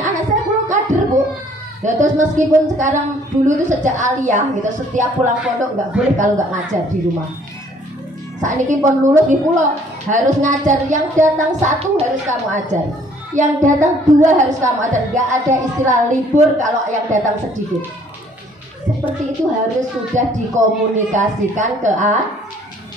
Anak saya pulang kader Bu. Ya, terus meskipun sekarang dulu itu sejak aliyah gitu, setiap pulang pondok nggak boleh kalau nggak ngajar di rumah. Saat ini pun lulus di pulau harus ngajar, yang datang satu harus kamu ajar, yang datang dua harus kamu ajar. Nggak ada istilah libur kalau yang datang sedikit. Seperti itu harus sudah dikomunikasikan ke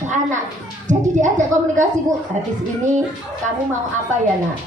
anak. Jadi diajak komunikasi Bu, habis ini kamu mau apa ya nak?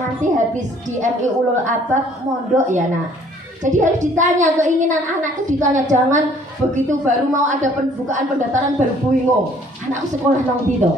Nanti habis di MI Ulul Albab mondok ya nak. Jadi harus ditanya, keinginan anak itu ditanya, jangan begitu baru mau ada pembukaan pendaftaran baru bingung. Anakku sekolah nang ndi to?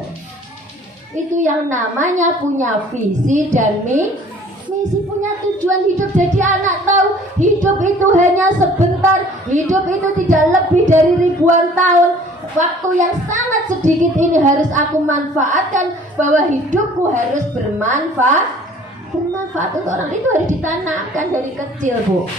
Itu yang namanya punya visi dan misi, punya tujuan hidup. Jadi anak tahu hidup itu hanya sebentar, hidup itu tidak lebih dari ribuan tahun. Waktu yang sangat sedikit ini harus aku manfaatkan, bahwa hidupku harus bermanfaat untuk orang. Itu harus ditanamkan dari kecil Bu.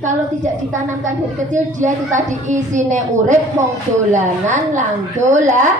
Kalau tidak ditanamkan dari kecil, dia itu tadi isine urip mong dolanan lang dolanan.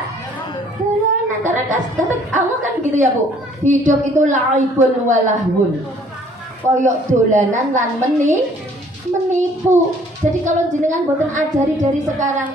Karena kata Allah kan gitu ya Bu, hidup itu laibun walahun, koyok dolanan lan menipu. Jadi kalau jenengan boten ajari dari sekarang,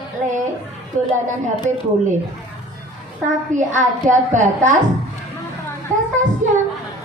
dolanan HP boleh, tapi ada batasnya.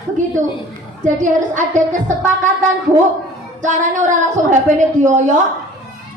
Begitu. Jadi harus ada kesepakatan Bu. Caranya orang langsung HP-nya dioyok,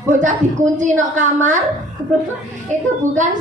bocah dikunci nok kamar. Itu bukan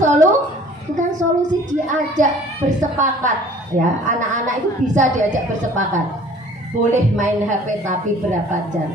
solusi, diajak bersepakat. Ya, anak-anak itu bisa diajak bersepakat. Boleh main HP tapi berapa jam?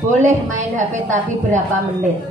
Boleh main HP tapi berapa menit?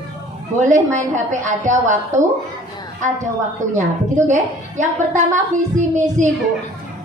Boleh main HP ada waktunya. Begitu nggih? Yang pertama visi misi Bu.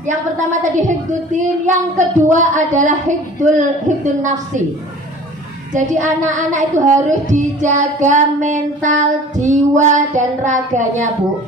Yang pertama tadi hifdzuddin, yang kedua adalah hifdzun nafsi. Jadi anak-anak itu harus dijaga mental, jiwa dan raganya Bu.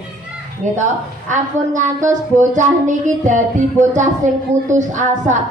Gitu. Ampun ngantos bocah niki dadi bocah sing putus asa.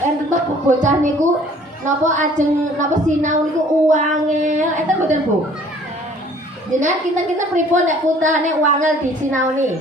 Entuk bocah niku napa sinau niku uangel, eta mboten Bu. Jenengan kita pripun nek putrane uangel disinauni?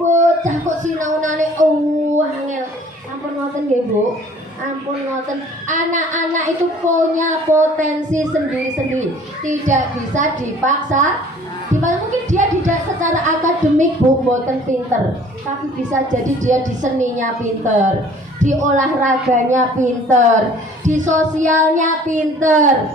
Bocah kok sinaunane uangel. Ampun ngoten nggih Bu. Ampun ngoten. Anak-anak itu punya potensi sendiri-sendiri, tidak bisa dipaksa. Mungkin dia tidak secara akademik Bu mboten pinter, tapi bisa jadi dia di seninya pinter, di olahraganya pinter, di sosialnya pinter.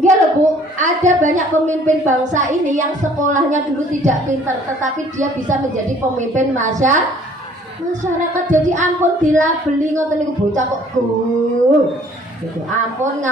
Nggih lho Bu, ada banyak pemimpin bangsa ini yang sekolahnya dulu tidak pinter, tetapi dia bisa menjadi pemimpin masyarakat. Jadi ampun dilabeli ngoten niku bocah kok gitu. Ampun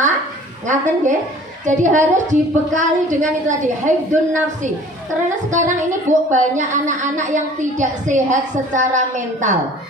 ngaten nggih. Jadi harus dibekali dengan itu tadi, hifdzun nafsi. Karena sekarang ini Bu, banyak anak-anak yang tidak sehat secara mental.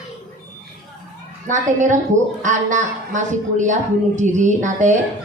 Nate mireng Bu, anak masih kuliah bunuh diri nate.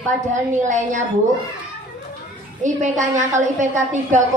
Padahal nilainya Bu, IPK-nya kalau IPK 3,5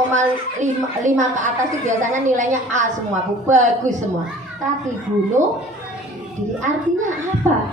ke atas itu biasanya nilainya A semua Bu, bagus semua. Tapi bunuh diri artinya apa?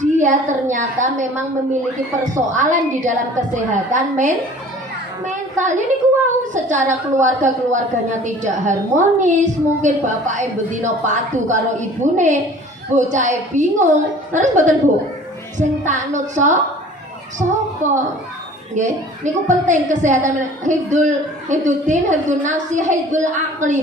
Dia ternyata memang memiliki persoalan di dalam kesehatan mental. Ini wow, secara keluarganya tidak harmonis. Mungkin bapak bendino padu karo ibune, bocah bingung. Terus mboten Bu, sing taknut sapa? Nggih, niku penting kesehatan hifdzuddin, hifdzun nafsi, hifdzul aqli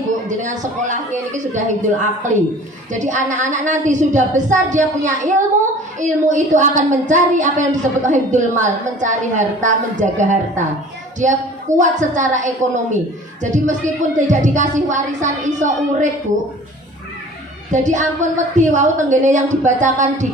Bu. Jenengan sekolah niki sudah hifdzul aqli. Jadi anak-anak nanti sudah besar dia punya ilmu itu akan mencari apa yang disebut hifdzul mal, mencari harta, menjaga harta. Dia kuat secara ekonomi. Jadi meskipun tidak dikasih warisan iso urip Bu. Jadi ampun wedi wau tenggene yang dibacakan di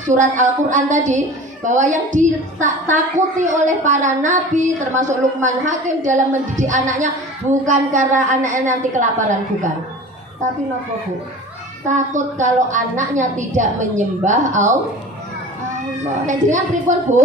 surat Al-Qur'an tadi, bahwa yang ditakuti oleh para nabi termasuk Luqman Hakim dalam mendidik anaknya bukan karena anaknya nanti kelaparan, bukan, tapi nopo Bu, takut kalau anaknya tidak menyembah Allah. Nek jenengan pripun, Bu?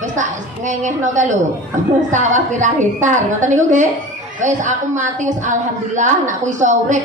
Wis tak ngengehno ka lho. Sawah pirang hektar, ngoten niku nggih. Wis aku mati wis alhamdulillah anakku iso urip.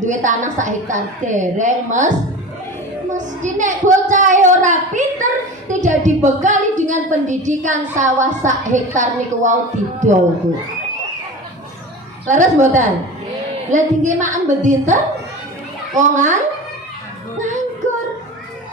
Duwe tanah sak hektar dereng mesti nek bocah ora pinter tidak dibekali dengan pendidikan sawah sak hektar niku wau didol, Bu. Leres mboten? Lah tinggi mak mbedinten wongan nganggur.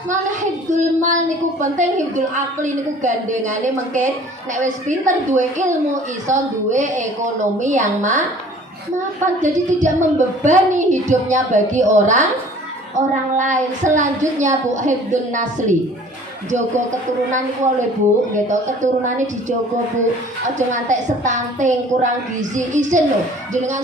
Mana hibdul mal niku penting, hibdul akli niku gandengane mungkin nek wis pinter duwe ilmu iso duwe ekonomi yang mapan, jadi tidak membebani hidupnya bagi orang lain. Selanjutnya Bu, hibdun nasli, jogo keturunan niku oleh Bu, gitu. Keturunane dijogo Bu. Aja ngantek stunting, kurang gizi, isin lho. Jenengan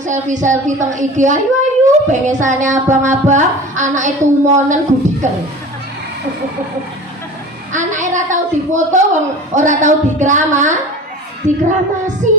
selfie teng IG ayu pengesane abang-abang, anake tumonen gudiken. Anake ora tau difoto, wong ora tau dikramasi.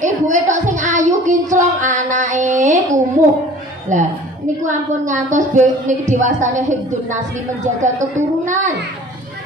Ibuke tok sing ayu kinclong, anake kumuh. Lah niku ampun ngantos niki diwastani hibdun nasli, menjaga keturunan.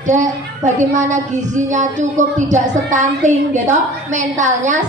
Dan bagaimana gizinya cukup, tidak stunting gitu, mentalnya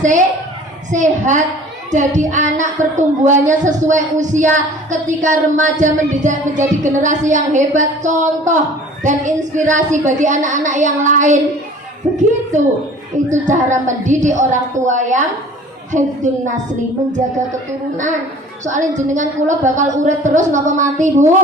sehat. Jadi anak pertumbuhannya sesuai usia, ketika remaja menjadi generasi yang hebat, contoh dan inspirasi bagi anak-anak yang lain. Begitu, itu cara mendidik orang tua yang hifdzun nasli, menjaga keturunan. Soalnya jenengan kula bakal urip terus ngapa mati, Bu.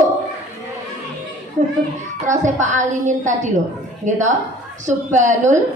Terus Pak Alimin tadi loh, gitu. Subhanul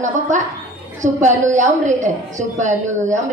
napa Pak? Subhanul Yamri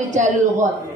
Jalul Ghad.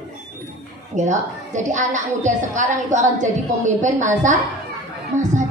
Gitu. Jadi anak muda sekarang itu akan jadi pemimpin masa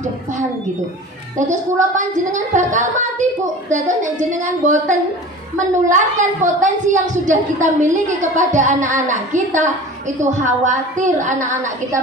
depan gitu. Terus kula panjenengan bakal mati, Bu. Terus jenengan boten menularkan potensi yang sudah kita miliki kepada anak-anak kita, itu khawatir anak-anak kita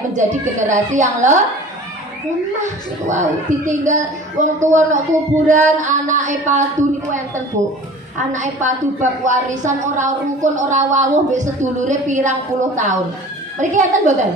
menjadi generasi yang lemah. Wow, ditinggal wong tuwa nok kuburan, anake padu niku enten, Bu. Anake padu bab warisan ora rukun, ora wawuh mbek sedulure pirang puluh tahun. Mriki enten mboten?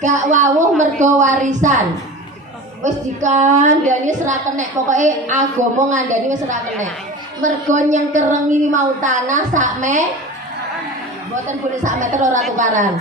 Gak wawuh mergo warisan. Wis dikandani ora kenek, pokoke agama ngandani wis ora kenek. Mergo nyengkerengi mau tanah sakme mboten boleh sak meter ora tukaran.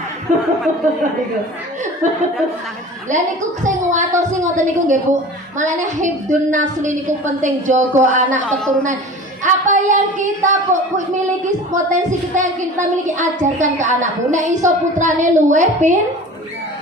Lah niku sing nguwatur sing ngoten niku nggih Bu. Malane hibdun nasli niku penting, jaga anak keturunan. Apa yang kita miliki, potensi kita yang kita miliki, ajarkan ke anak Bu. Nek iso putrane luweh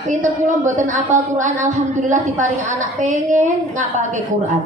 pinter kula mboten apal Quran, alhamdulillah diparingi anak pengen ngapalke Quran.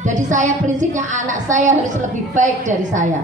Jadi saya prinsipnya anak saya harus lebih baik dari saya.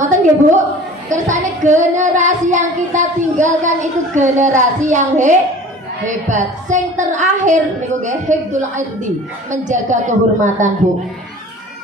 Ngoten nggih Bu? Kersane generasi yang kita tinggalkan itu generasi yang hebat. Sing terakhir niku nggih hifdzul irdi, menjaga kehormatan Bu.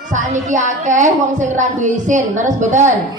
Sakniki akeh wong sing ra duwe isin, terus mboten.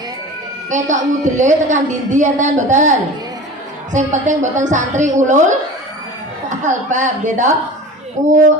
Ketok mudele tekan ndi-ndi enten mboten. Sing penting mboten santri ulul albab gitu.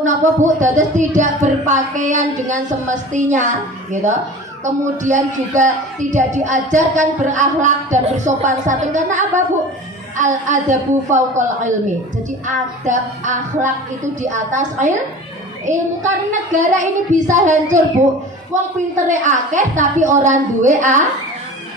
Napa Bu, dados tidak berpakaian dengan semestinya gitu. Kemudian juga tidak diajarkan berakhlak dan bersopan santun. Karena apa Bu? Al-adabu fauqal ilmi. Jadi adab akhlak itu di atas ilmu. Karena negara ini bisa hancur Bu. Wong pintere akeh tapi orang duwe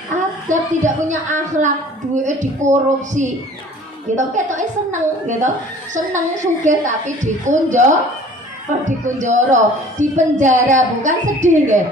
adab, tidak punya akhlak, duwe dikorupsi. Gitu ketoke seneng gitu. Seneng sugih tapi dikunjoro, dipenjara, bukan sedih nggih.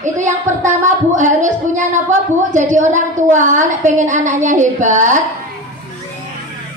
Itu yang pertama Bu, harus punya apa Bu? Jadi orang tua nek pengen anaknya hebat,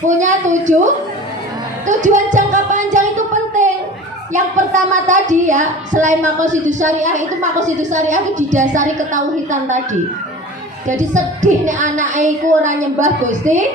punya tujuan jangka panjang itu penting. Yang pertama tadi ya, selain maqasidus syariah, itu maqasidus syariah itu didasari ketauhidan tadi. Jadi sedih nek anake iku ora nyembah Gusti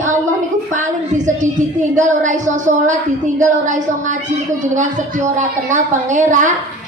Allah niku paling disedih, ditinggal ora iso salat, ditinggal ora iso ngaji niku jenengan sedih, ora kenal pangerane.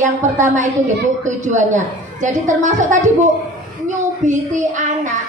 Yang pertama itu nggih Bu, tujuannya. Jadi termasuk tadi Bu, nyubiti anak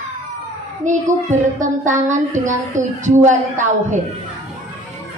niku bertentangan dengan tujuan tauhid.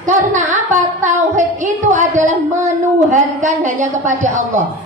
Karena apa? Tauhid itu adalah menuhankan hanya kepada Allah.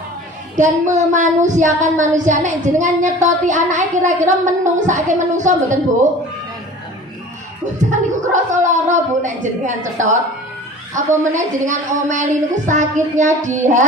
dan memanusiakan manusia. Nek jenengan nyetoti anake kira-kira menungsake menungso mboten, Bu? Bocah niku krasa lara, Bu, nek jenengan cetot. Apa meneh jenengan omeli niku sakitnya dia.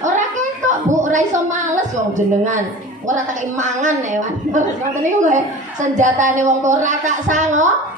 Ora ketok, Bu, ora iso males wong jenengan. Ora tak mangan hewan. Ngoten niku kae senjatane wong ora tak sango.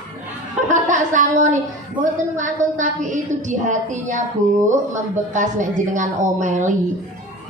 Ora tak sangoni. Mboten wantun tapi itu di hatinya, Bu, membekas nek jenengan omeli.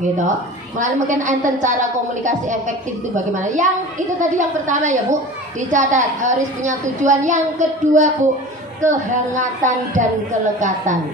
Gitu. Mulai mungkin enten cara komunikasi efektif itu bagaimana? Yang itu tadi yang pertama ya, Bu, dicatat harus punya tujuan. Yang kedua, Bu, kehangatan dan kelekatan.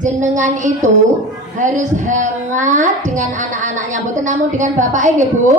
Jenengan itu harus hangat dengan anak-anaknya, mboten namun dengan bapaknya nggih, Bu.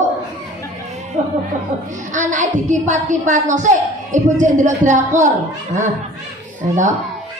Anaknya dikipat-kipat, sik ibu jek ndelok drakor.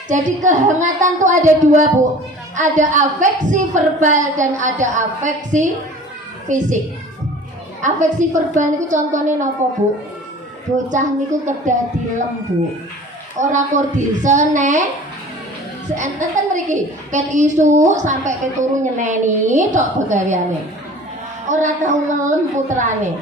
Jadi kehangatan tuh ada dua, Bu. Ada afeksi verbal dan ada afeksi fisik. Afeksi verbal itu contohnya napa, Bu? Bocah niku kedah dilem, Bu. Ora kur disene. Enten mriki, ket isu sampai ke turu nyeneni tok begaweane. Ora tau ngelem putrane.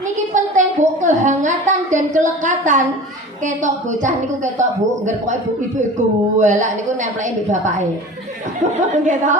Niki penting, Bu, kehangatan dan kelekatan. Ketok bocah niku ketok, Bu, ngger pokoke Bu ibu golek niku nempleke mbek bapake. Gitu.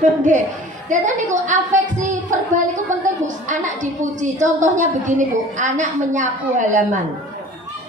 Nggih. Dadi niku afeksi verbal niku penting, Bu. Anak dipuji. Contohnya begini, Bu. Anak menyapu halaman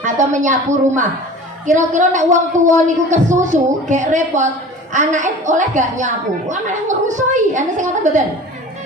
atau menyapu rumah. Kira-kira nek wong tuwa niku kesusu, gek repot, anake oleh gak nyapu. Wah, malah ngerusoi. Ana sing ngoten mboten?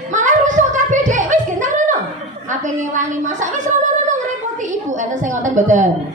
Malah rusuh kabeh Dek. Wis gentar ngono. Ape ngewangi masak wis rono-rono ngrepoti ibu. Ana sing ngoten mboten?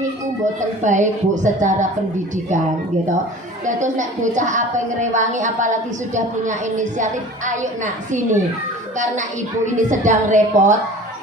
Niku mboten baik, Bu, secara pendidikan gitu. Dan terus nek bocah apa ngrewangi apalagi sudah punya inisiatif, ayo nak sini. Karena ibu ini sedang repot.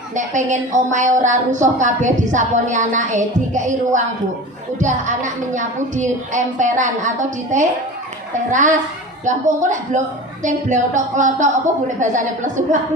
Nek pengen omahe ora rusuh kabeh disaponi anake, dikei ruang, Bu. Udah anak menyapu di emperan atau di teras. Lah kok nek blok teng blotok-blotok apa Bu nek basane plesukan.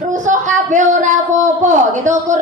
Rusuh kabeh ora apa-apa gitu ukur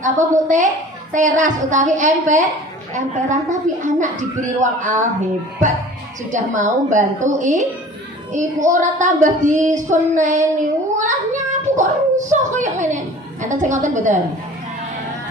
apa Bu teras utawi emperan tapi anak diberi ruang hebat. Sudah mau bantu ibu ora tambah diseneni. Wah nyapu kok rusuh kaya ngene. Enten sing ngoten mboten?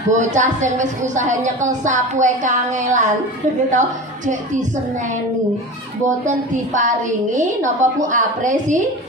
Bocah sing wis usaha nyekel sapu kangelan gitu, jek diseneni. Mboten diparingi napa Bu apresi.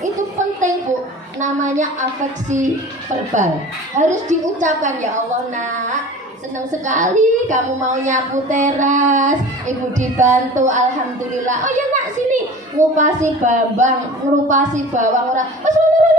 Itu penting, Bu. Namanya afeksi verbal. Harus diucapkan, ya Allah, Nak. Senang sekali kamu mau nyapu teras. Ibu dibantu, alhamdulillah. Oh ya Nak, sini ngupasi bambang, ngrupasi bawang ora. Wes ngono.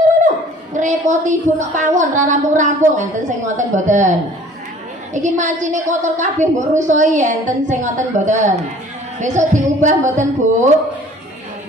Ngrepoti ibu nok pawon ra rampung-rampung, enten sing ngoten mboten. Iki mancine kotor kabeh mbok rusoi, enten sing ngoten mboten. Besok diubah mboten, Bu?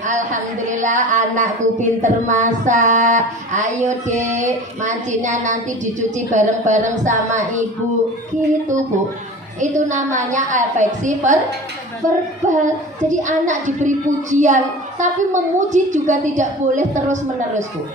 Alhamdulillah anakku pinter masak. Ayo Dek, mancina nanti dicuci bareng-bareng sama ibu. Gitu, Bu. Itu namanya afeksi verbal. Jadi anak diberi pujian, tapi memuji juga tidak boleh terus-menerus, Bu.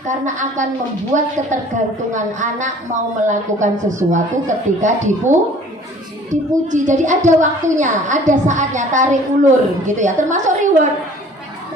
Karena akan membuat ketergantungan anak mau melakukan sesuatu ketika dipuji. Jadi ada waktunya, ada saatnya, tarik ulur gitu ya. Termasuk reward.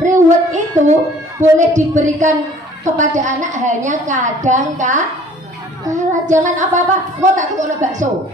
Reward itu boleh diberikan kepada anak hanya kadang-kala. Jangan apa-apa, kok tak tukokno bakso.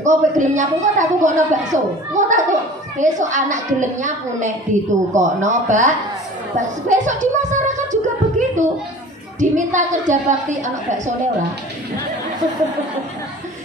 Kok gelem nyapu kok tak tukokno bakso. Kok tak tukok. Besok anak gelem nyapu nek ditukokno bakso. Besok di masyarakat juga begitu. Diminta kerja bakti anak baksone ora.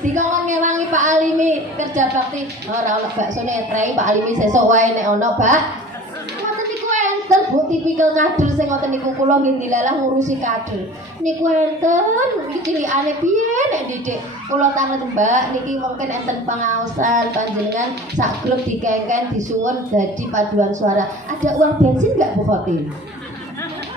Dikongkon ngewangi Pak Alimi kerja bakti ora ono baksone trei Pak Alimi sesuk wae nek ono ngoten niku enten Bu tipikal kader sing ngoten niku kula nggih dilalah ngurusi kader. Niku enten iki cilikane piye nek didik kula tanget Mbak niki mungkin enten pengaosan panjenengan sak grup dikengken disuwun dadi paduan suara. Ada uang bensin enggak Bu Khotim?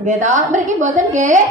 Gitu, mriki mboten nggih?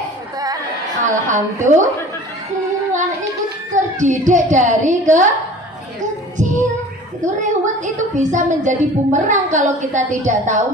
Alhamdulillah niku terdidik dari kecil. Itu reward itu bisa menjadi bumerang kalau kita tidak tahu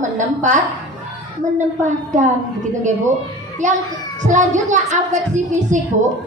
menempatkan. Begitu nggih, Bu? Yang selanjutnya afeksi fisik, Bu.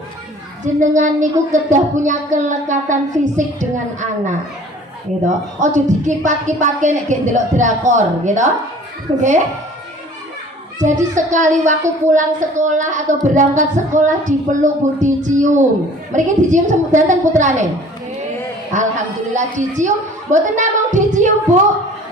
Jenengan niku kedah punya kelekatan fisik dengan anak. gitu. Ojo dikipat-kipatke nek gek ndelok drakor, gitu. Oke. Jadi sekali waktu pulang sekolah atau berangkat sekolah dipeluk Bu, dicium. Mriki dicium sedanten putrane. Alhamdulillah dicium, mboten namung dicium Bu.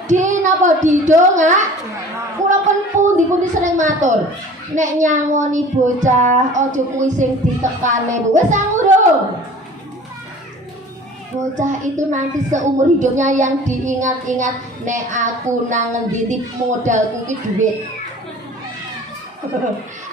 Di napa didongak. Kula pundi-pundi sering matur. Nek nyangoni bocah aja kuwi sing ditekane Bu. Wis angurung. Bocah itu nanti seumur hidupnya yang diingat-ingat, nek aku nang ngendi modalku ki dhuwit.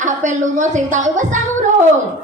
Apa lunga sing tau wis urung.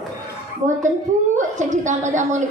Mboten Bu, sing ditampa-tampani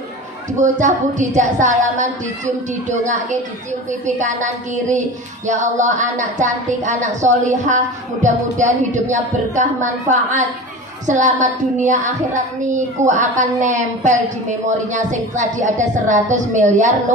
bocah Bu dijak salaman, dicium, didongake, dicium pipi kanan kiri. Ya Allah, anak cantik, anak solihah, mudah-mudahan hidupnya berkah manfaat. Selamat dunia akhirat niku akan nempel di memorinya sing tadi ada 100 miliar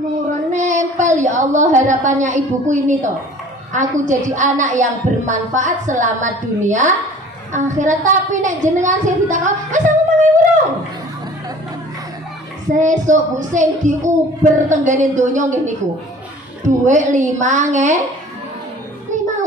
nurun nempel. Ya Allah, harapannya ibuku ini toh. Aku jadi anak yang bermanfaat selamat dunia akhirat. Tapi nek jenengan sing ditakon, wis aku mangan urung. Sesuk Bu sing diuber tenggane donya nggih niku. Dhuwit 5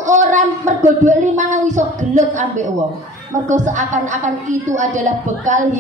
orang mergo dhuwit 5 iso gelut ambek wong. Mergo seakan-akan itu adalah bekal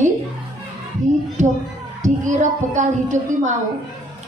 hidup. Dikira bekal hidup ki mau.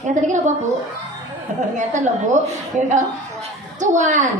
Ngeten iki apa Bu? Ngeten lho Bu. Cuan.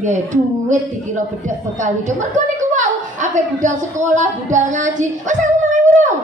Nggih, duit dikira bedak bekal hidup. Mergo niku wau, ape budal sekolah, budal ngaji, wis aku mangan urung.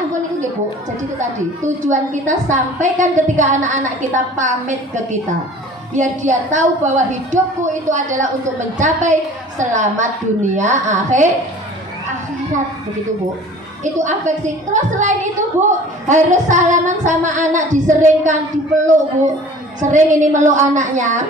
Ampun niku nggih Bu. Jadi itu tadi, tujuan kita sampaikan ketika anak-anak kita pamit ke kita. Biar dia tahu bahwa hidupku itu adalah untuk mencapai selamat dunia akhirat. Begitu Bu. Itu afeksi. Terus selain itu Bu, harus salaman sama anak, diseringkan, dipeluk Bu. Sering ini meluk anaknya.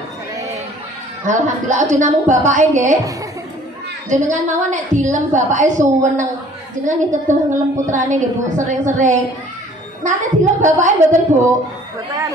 Alhamdulillah, aja namung bapake nggih. Jenengan mawon nek dilem bapake suweneng. Jenengan nggih tetep ngelem putrane nggih Bu, sering-sering. Nanti dilem bapake mboten Bu? Mboten.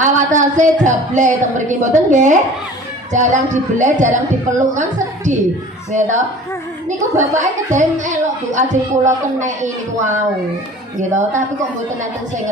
Awatase jable teng mriki mboten nggih? Jarang dibeleh, jarang dipeluk kan sedih. Nggih to? Niku bapake kedeng elok Bu, ajeng kula keneki niku wau. Nggih to, tapi kok mboten enten sing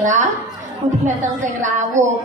mboten enten sing rawuh.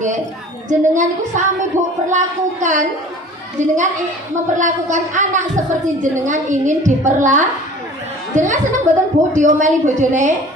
Nggih. Jenengan iku sami Bu perlakukan. Jenengan memperlakukan anak seperti jenengan ingin Jenengan seneng mboten Bu diomeli bojone?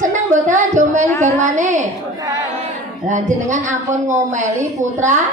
Seneng mboten diomeli garwane? Lah jenengan ampun ngomeli putrane.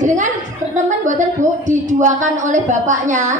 Jenengan teman mboten Bu diduakan oleh bapaknya?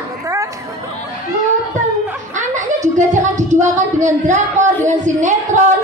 Mboten. Anaknya juga jangan diduakan dengan drakor, dengan sinetron,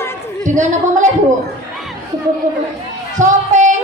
dengan apa meleh Bu? Shopping.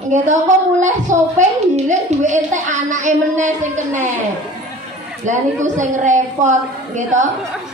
Nggih to kok mulai shopping hilang duwe entek anake meneh sing kene. Lah niku sing repot nggih to.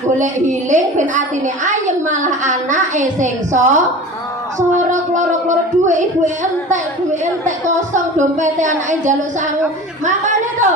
Golek hiling ben atine ayem malah anake sing sorok loro-loro duwe ibu entek kosong dompete anake njaluk sangu. Makane to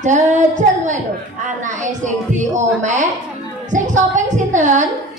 jajan wae lho. Anake sing diomeh sing shopping sinten?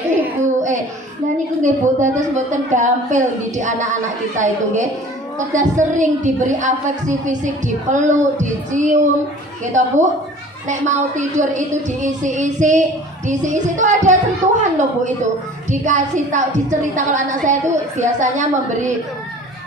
Ibuke. Lah niku nggih Bu, dados mboten gampil didik anak-anak kita itu nggih. Kedah sering diberi afeksi fisik, dipeluk, dicium, gitu Bu. Nek mau tidur itu diisi-isi itu ada sentuhan loh Bu itu. Dikasih tahu, dicerita kalau anak saya itu biasanya memberi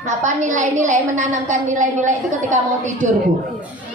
nilai-nilai, menanamkan nilai-nilai itu ketika mau tidur Bu.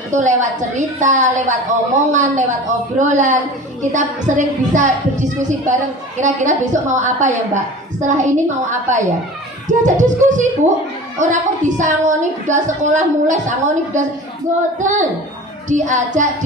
Itu lewat cerita, lewat omongan, lewat obrolan. Kita sering bisa berdiskusi bareng. Kira-kira besok mau apa ya Mbak? Setelah ini mau apa ya? Diajak diskusi Bu. Orang kok disangoni budal sekolah mulai sangoni budal boten. Diajak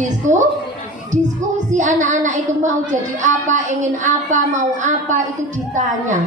diskusi anak-anak itu mau jadi apa, ingin apa, mau apa itu ditanya.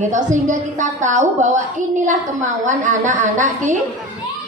Gitu sehingga kita tahu bahwa inilah kemauan anak-anak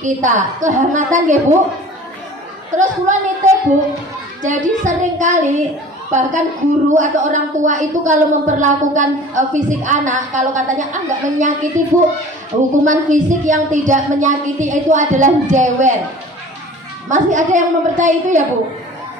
kita. Kehangatan nggih Bu. Terus kula nitip Bu. Jadi seringkali bahkan guru atau orang tua itu kalau memperlakukan fisik anak, kalau katanya enggak menyakiti Bu, hukuman fisik yang tidak menyakiti itu adalah jewer. Masih ada yang mempercayai itu ya Bu?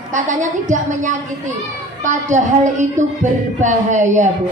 Katanya tidak menyakiti, padahal itu berbahaya Bu.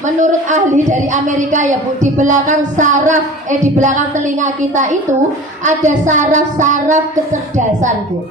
Menurut ahli dari Amerika ya Bu, di belakang saraf di belakang telinga kita itu ada saraf-saraf kecerdasan Bu.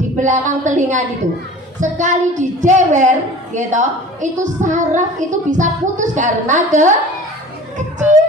Di belakang telinga gitu. sekali dijewer gitu, itu saraf itu bisa putus karena kecil.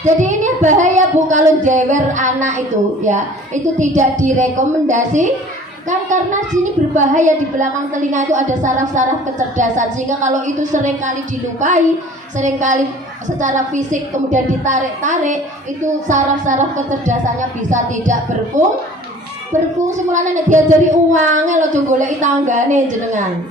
Jadi ini bahaya Bu kalau jewer anak itu ya, itu tidak direkomendasikan karena sini berbahaya. Di belakang telinga itu ada saraf-saraf kecerdasan, sehingga kalau itu seringkali dilukai, seringkali secara fisik kemudian ditarik-tarik, itu saraf-saraf kecerdasannya bisa tidak berfungsi. Mulane nek diajari uangnya aja goleki tanggane jenengan,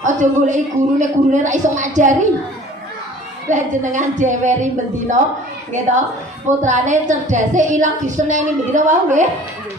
aja goleki gurune ra iso ngajari. Lah jenengan jeweri bendino gitu, putrane cerdase ilang diseneni bendino wae nggih,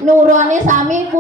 nurone sami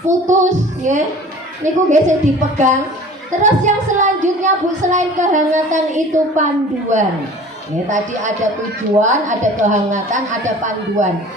putus nggih. Niku nggih sing dipegang. Terus yang selanjutnya Bu, selain kehangatan itu panduan. Ya, tadi ada tujuan, ada kehangatan, ada panduan.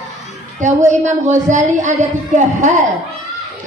Dawuh Imam Ghazali ada 3 hal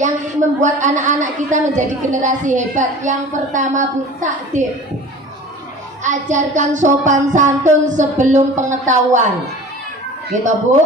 yang membuat anak-anak kita menjadi generasi hebat. Yang pertama Bu, takdib. Ajarkan sopan santun sebelum pengetahuan. Gitu Bu.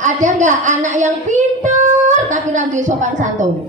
Ada nggak anak yang pintar tapi randu sopan santun?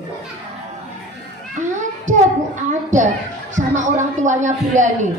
Ada Bu, ada. Sama orang tuanya berani.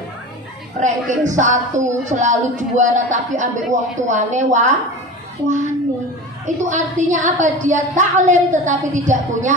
Ranking 1 selalu juara tapi ambil uang tuane wani. Itu artinya apa? Dia taklim tetapi tidak punya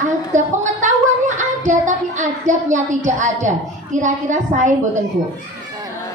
ada pengetahuannya ada tapi adabnya tidak ada. Kira-kira saya mboten Bu,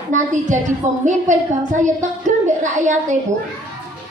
nanti jadi pemimpin bangsa ya tegel mbek rakyat Bu.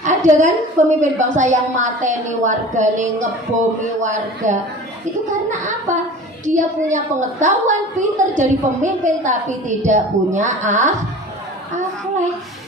Ada kan pemimpin bangsa yang mateni wargane, ngebomi warga. Itu karena apa? Dia punya pengetahuan, pintar jadi pemimpin tapi tidak punya akhlak.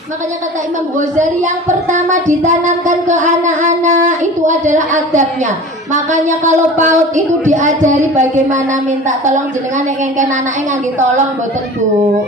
Makanya kata Imam Ghazali yang pertama ditanamkan ke anak-anak itu adalah adabnya. Makanya kalau PAUD itu diajari bagaimana minta tolong, jenengan nek ngengken anake ngangge tolong mboten Bu.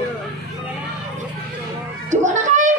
Cukup nak kae.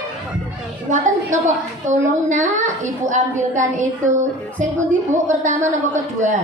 Ngaten napa? Tolong Nak, Ibu ambilkan itu. Sing pundi Bu? Pertama napa kedua?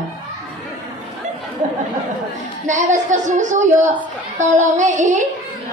Nek wis kesusu yo tolonge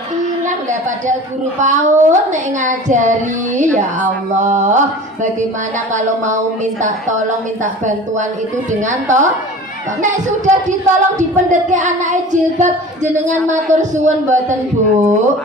hilang dah, padahal guru PAUD nek ngajari. Ya Allah, bagaimana kalau mau minta tolong, minta bantuan itu dengan nek sudah ditolong dipendhetke anake jilbab, jenengan matur suwun mboten Bu?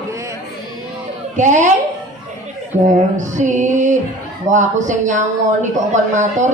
Gengsi. Wah, aku sing nyangoni kok kon matur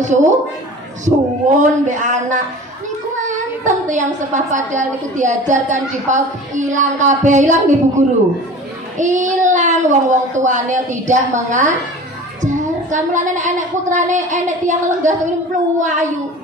suwun mbek anak. Niku enten yang sepah padahal niku diajarkan di PAUD ilang kabeh, ilang nggih Bu Guru. Ilang wong-wong tuane tidak mengajarkan. Mulane nek enek putrane enek tiyang lenggah mluwayu.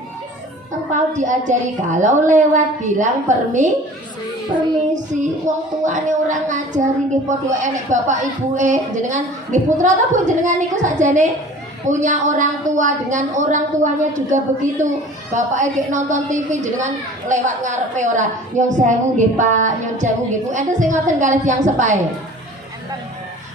Teng PAUD diajari kalau lewat bilang permisi. Wong tuane orang ngajari nggih padha enek bapak ibuke. Jenengan nggih putra ta Bu jenengan niku sakjane punya orang tua, dengan orang tuanya juga begitu. Bapaknya kayak nonton TV jenengan lewat ngarepe ora. Nyun sewu nggih Pak, nyun sewu nggih Bu. Enten sing ngoten kalih tiyang sepahe.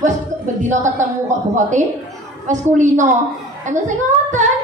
Wes bendina ketemu kok Bu Khotim, wes kulino. Enten sing ngoten.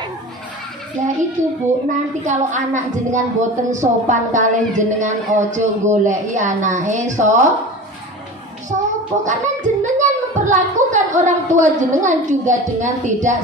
Ya itu Bu, nanti kalau anak jenengan boten sopan kalih jenengan ojo goleki anake sopo, karena jenengan memperlakukan orang tua jenengan juga dengan tidak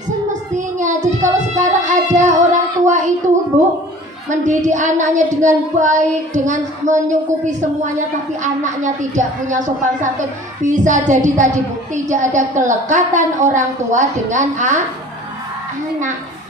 semestinya. Jadi kalau sekarang ada orang tua itu Bu mendidik anaknya dengan baik, dengan menyukupi semuanya, tapi anaknya tidak punya sopan santun, bisa jadi tadi Bu tidak ada kelekatan orang tua dengan anak.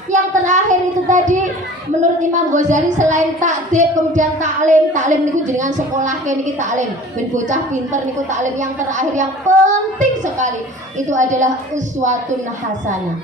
Yang terakhir itu tadi menurut Imam Ghazali selain takdib kemudian taklim niku jenengan sekolah niki taklim ben bocah pinter niku taklim. Yang terakhir yang penting sekali itu adalah uswatun hasanah.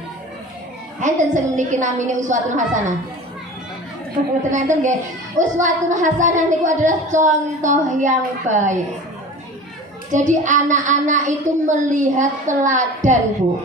Enten sing niki namine uswatun hasanah. Enten nggih. Uswatun hasanah niku adalah contoh yang baik. Jadi anak-anak itu melihat teladan Bu.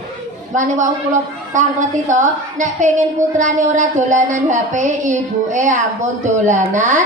Mane wau kula tanglet to, nek pengen putrane ora dolanan HP, ibuke ampun dolanan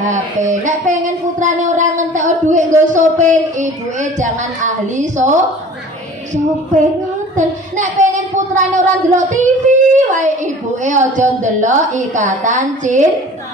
HP. Nek pengen putrane ora ngentek dhuwit nggo shopping, ibuke jangan ahli shopping ngoten. Nek pengen putrane ora ndelok TV, wae ibuke aja ndelok Ikatan Cinta.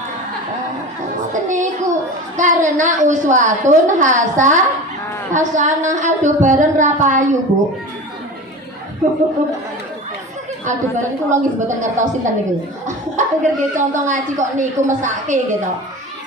Ngoten niku karena uswatun hasanah. Aldo bareng ra payu Bu. Aduh bareng kula nggih mboten ngertos sinten niku. Angger nggih contoh ngaji kok niku mesake gitu.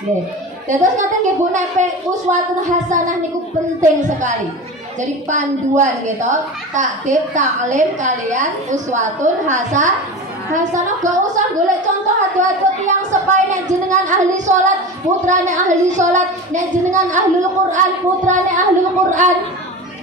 Nggih. Terus ngaten nggih Bu nek uswatun hasanah niku penting sekali. Jadi panduan gitu, takdib, taklim kalian uswatun hasanah gak usah golek contoh adu-adu yang sepai nek jenengan ahli salat, putrane ahli salat, nek jenengan ahlul Quran, putrane ahlul Quran.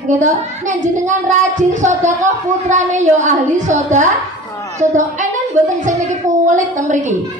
Gitu. Nek jenengan rajin sedekah, putrane yo ahli sedekah. Enten mboten sing niki pulit teng mriki.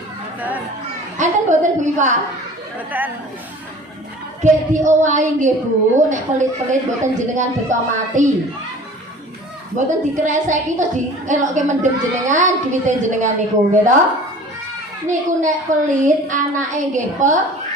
Enten mboten Bu Iva? Mboten. Gek diowahi nggih Bu, nek pelit-pelit mboten jenengan beto mati. Mboten dikreseki terus dielokke mendem jenengan, duwite jenengan niku, nggih to? Niku nek pelit anake nggih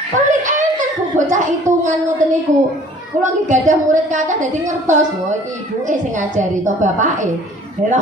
pelit enten Bu bocah hitungan ngoten niku. Kula nggih gadah murid kathah dadi ngertos, wah iki ibuke sing ngajari to bapake. Nggih to?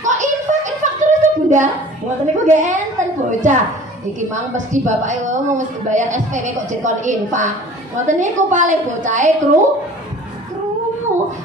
Kok infak terus to Bunda? Ngoten niku nggih enten bocah. Iki mang mesti bapake ngomong mesti bayar SPP kok jek kon infak. Ngoten niku paling bocahe krungu.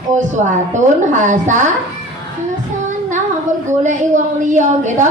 Uswatun hasanah ampun goleki wong liya gitu.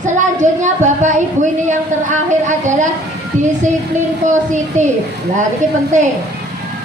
Selanjutnya Bapak Ibu ini yang terakhir adalah disiplin positif. Nah, ini penting.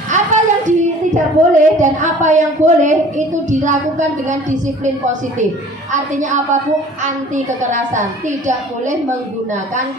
Apa yang tidak boleh dan apa yang boleh itu dilakukan dengan disiplin positif. Artinya apa Bu? Anti kekerasan. Tidak boleh menggunakan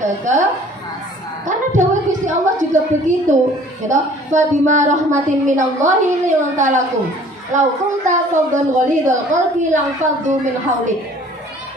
karena dawuh Gusti Allah juga begitu, gitu. Fa bima rahmatin minallahi linta lakum. Lau kunta faddan ghalidul qalbi lang faddu min haulik.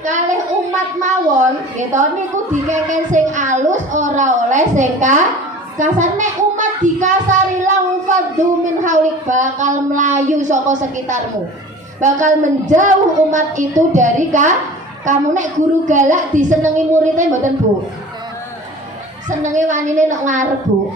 Kalih umat mawon, gitu niku dikeken sing alus ora oleh sing kasar. Nek umat dikasari lang faddu min haulik bakal melayu saka sekitarmu. Bakal menjauh umat itu dari kamu. Nek guru galak disenengi muridnya mboten Bu? Senenge wanine nek ngarep Bu.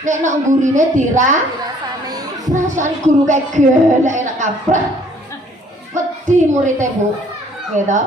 Nek nek gurine dirasani guru kayak galak enak kabeh. Wedi muridnya Bu. Gitu.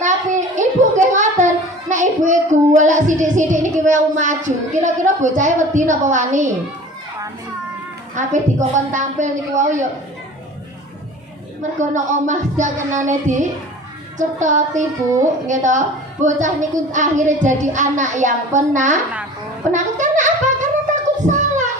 Tapi ibu nggih ngoten, nek ibuke golek sithik-sithik niki wae maju. Kira-kira bocahe wedi napa wani? Wani. Ape dikongkon tampil niku wau ya. Mergo nek omah jangenane di cetoti Bu, gitu. Bocah niku akhirnya jadi anak yang penakut karena apa? Karena takut salah.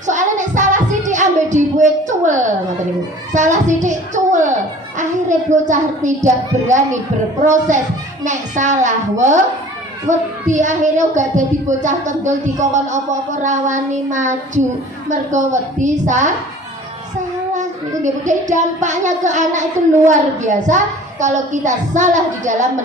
Soalnya nek salah sithik ambek dibuat cuwel, ngoten niku. Salah sithik cuwel. Akhirnya bocah tidak berani berproses. Nek salah wedi akhirnya gak jadi bocah kendel dikongkon apa-apa rawani maju. Mergo wedi salah. Itu jadi dampaknya ke anak itu luar biasa kalau kita salah di dalam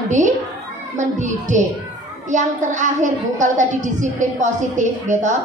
mendidik. Yang terakhir Bu, kalau tadi disiplin positif gitu.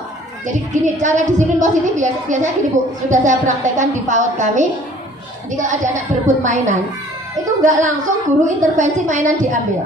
Jadi gini, cara disiplin positif biasanya gini Bu, sudah saya praktekkan di PAUD kami. Jadi kalau ada anak berebut mainan, itu nggak langsung guru intervensi mainan diambil.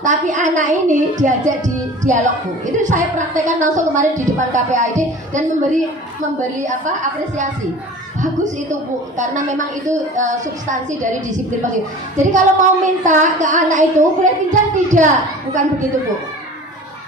Tapi anak ini diajak di dialog Bu. Itu saya praktekkan langsung kemarin di depan KPAID dan memberi apresiasi. Bagus itu Bu, karena memang itu substansi dari disiplin positif. Jadi kalau mau minta ke anak itu boleh pinjam tidak? Bukan begitu Bu.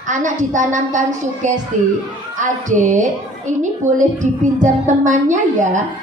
Anak ditanamkan sugesti, adik ini boleh dipinjam temannya ya.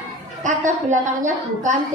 Kata belakangnya bukan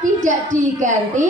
tidak diganti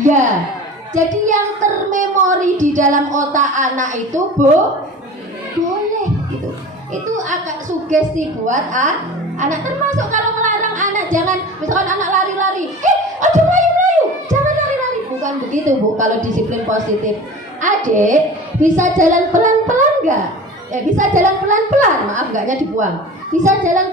ya. Jadi yang termemori di dalam otak anak itu boleh gitu. Itu agak sugesti buat anak, termasuk kalau melarang anak jangan, misalkan anak lari-lari, aduh melayu, jangan lari-lari. Bukan begitu Bu, kalau disiplin positif. Adik bisa jalan pelan-pelan enggak? Bisa jalan pelan-pelan, maaf enggaknya dibuang. Bisa jalan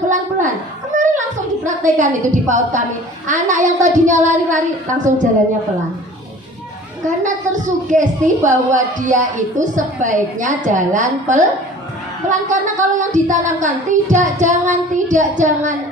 pelan-pelan. Kemarin langsung dipraktekkan itu di PAUD kami. Anak yang tadinya lari-lari langsung jalannya pelan. Karena tersugesti bahwa dia itu sebaiknya jalan pelan, karena kalau yang ditanamkan tidak jangan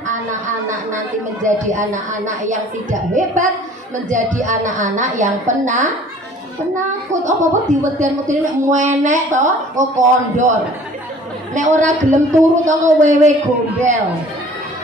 anak-anak nanti menjadi anak-anak yang tidak hebat, menjadi anak-anak yang penakut. Apa-apa diweden-wedeni nek menek to, kok kondor. Nek ora gelem turu to kok wewe gombel.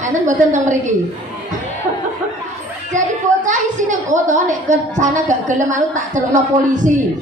Enten mboten teng mriki. Jadi bocah isine to nek ke sana gak gelem tak celukno polisi.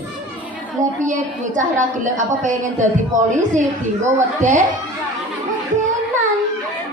Lah piye bocah ra gelem pengen dadi polisi, dinggo wedenan.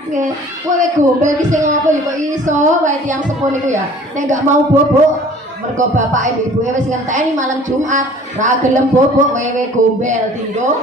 Nggih, kowe gombel ki sing apa ya kok iso wae tiyang sepuh niku ya. Nek gak mau bobok, mergo bapak ibu wis ngenteni malam Jumat, ra gelem bobok wewe gombel tinggo.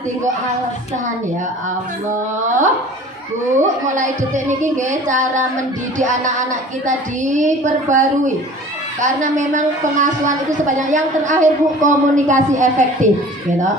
Tinggo alasan ya Allah. Bu, mulai detik niki nggih cara mendidik anak-anak kita diperbarui. Karena memang pengasuhan itu sebanyak yang terakhir Bu, komunikasi efektif, gitu.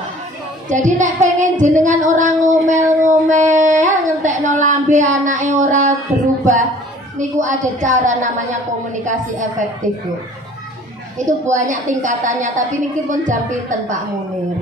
Jadi nek pengen jenengan orang ngomel-ngomel ngentekno lambe anake ora berubah, niku ada cara namanya komunikasi efektif, Bu. Itu banyak tingkatannya, tapi niki pun jam pinten Pak Munir.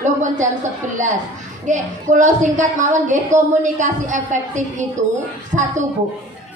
Lho pun jam 11. Nggih, kula singkat mawon nggih, komunikasi efektif itu satu, Bu.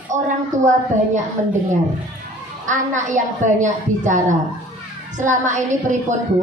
Orang tua banyak mendengar, anak yang banyak bicara. Selama ini pripun, Bu?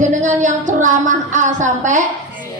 Jenengan yang ceramah A sampai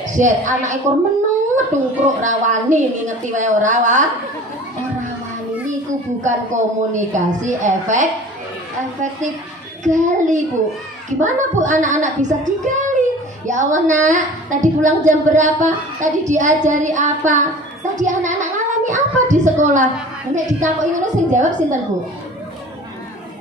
Z, anak ekor meneng dungkruk rawani ngingeti wae ora wani. Niku bukan komunikasi efektif. Gali, Bu. Gimana Bu anak-anak bisa digali? Ya Allah nak, tadi pulang jam berapa? Tadi diajari apa? Tadi anak-anak ngalami apa di sekolah? Nek ditakoki ngono sing jawab sinten, Bu?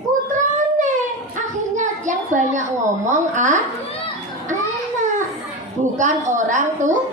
Putrane. Akhirnya yang banyak ngomong anak, bukan orang tuh.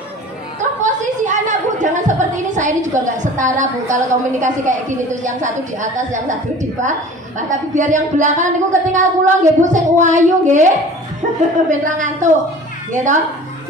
Komposisi anak, Bu, jangan seperti ini. Saya ini juga nggak setara, Bu. Kalau komunikasi kayak gini terus yang satu di atas, yang satu di bawah. Tapi biar yang belakang niku ketinggal pulang nggih, Bu, sing uayu nggih. Ben ra ngantuk. Nggih to?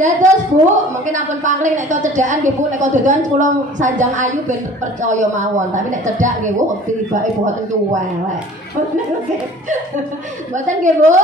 Dados, Bu, mungkin ampun pangling nek to cedhakan nggih, Bu, nek dodolan kula sanjang ayu ben percaya mawon. Tapi nek cedhak nggih, Bu, tibake boten tuwelek. Mboten nggih, Bu.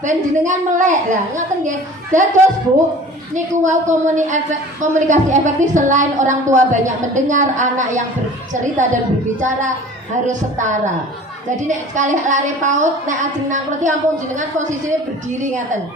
Ben jenengan melek lah, ngoten nggih. Dados, Bu, niku wau komunikasi efektif selain orang tua banyak mendengar, anak yang bercerita dan berbicara harus setara. Jadi nek sekali lari paut, nek ajeng nang kleti ampun jenengan posisinya berdiri ngaten.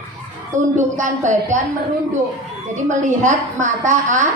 Tundukkan badan merunduk. Jadi melihat mata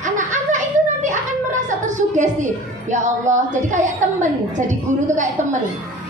anak-anak itu nanti akan merasa tersugesti. Ya Allah, jadi kayak temen, jadi guru itu kayak temen.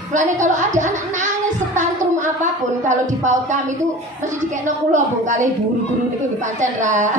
Makanya kalau ada anak nangis setantrum apapun, kalau di PAUD kami itu mesti dikekno kula, Bu, kali guru-guru niku nggih pancen ra.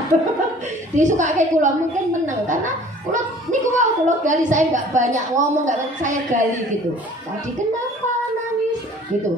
Disukake kula mungkin meneng karena kula niku wae kula gali, saya enggak banyak ngomong, enggak saya gali gitu. Tadi kenapa nangis gitu.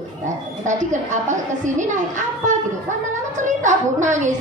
Tadi kenapa kesini naik apa gitu. Lama-lama cerita, Bu, nangis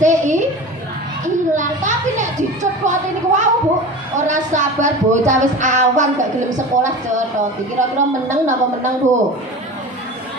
hilang. Tapi nek diceplok niku wae, Bu, ora sabar bocah wis awan gak gelem sekolah cetot. Kira-kira meneng napa meneng, Bu?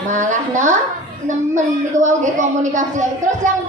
Malah nemen niku wae nggih komunikasi. Terus yang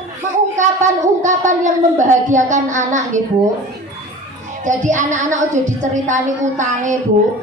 ungkapan yang membahagiakan anak nggih, Bu. Jadi anak-anak ojo diceritani utange, Bu.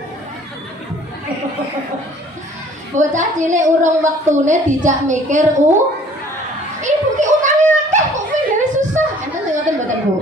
Bocah cilik urung wektune dijak mikir, ibu ki utange akeh kok gawe susah. Enten sing ngoten mboten, Bu?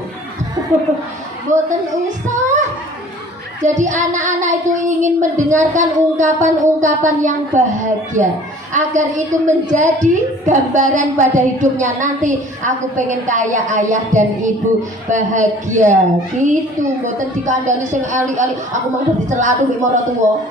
Mboten usah. Jadi anak-anak itu ingin mendengarkan ungkapan-ungkapan yang bahagia agar itu menjadi gambaran pada hidupnya nanti. Aku pengen kaya ayah dan ibu bahagia gitu. Mboten dikandani sing eli-eli aku mau dadi celatu mek mara tuwa.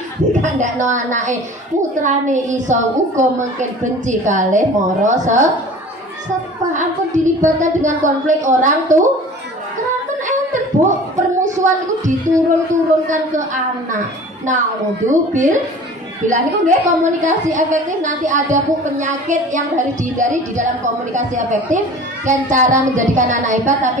Dikandakno anake putrane iso uga mungkin benci kalih mara sepah. Ampun dilibatkan dengan konflik orang tuh. Keraton enten, Bu, permusuhan itu diturun-turunkan ke anak. Naudzubil. Bila niku nggih komunikasi efektif, nanti ada, Bu, penyakit yang harus dihindari di dalam komunikasi efektif dan cara menjadikan anak hebat. Tapi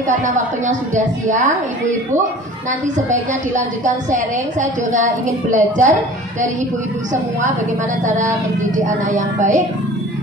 karena waktunya sudah siang, ibu-ibu, nanti sebaiknya dilanjutkan sharing. Saya juga ingin belajar dari ibu-ibu semua bagaimana cara mendidik anak yang baik.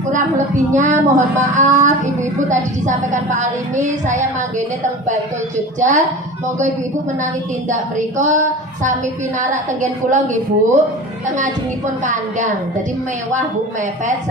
Kurang lebihnya mohon maaf, ibu-ibu tadi disampaikan Pak Alimi, saya manggene teng Bantul Jogja. Monggo ibu-ibu menawi tindak mriko sami pinarak tenggen kula nggih, Bu. Teng ngajengipun kandang. Jadi mewah, Bu, mepet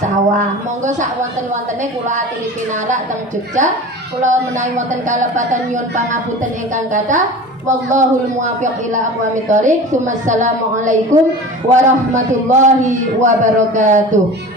sawah. Monggo sak wonten-wontene kula aturi pinarak teng Jogja. Kula menawi wonten kalepatan nyuwun pangapunten ingkang kathah. Wallahul muwaffiq ila aqwamit thoriq. Assalamualaikum warahmatullahi wabarakatuh.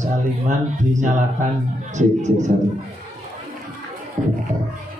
Mas Aliman dinyalakan. Cek satu.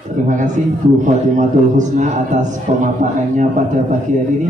Terima kasih Bu Khotimatul Husna atas pemaparannya pada pagi hari ini.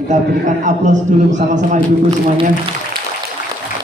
Kita berikan aplaus dulu bersama-sama ibu-ibu semuanya.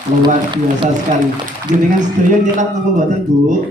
Luar biasa sekali. Jenengan sedaya nyelat napa mboten, Bu?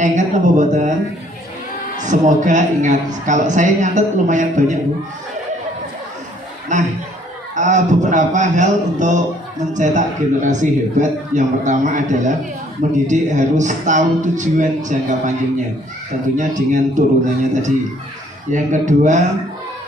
Ingat napa mboten? Semoga ingat. Kalau saya nyatet lumayan banyak, Bu. Nah, beberapa hal untuk mencetak generasi hebat. Yang pertama adalah mendidik harus tahu tujuan jangka panjangnya, tentunya dengan turunannya tadi. Yang kedua,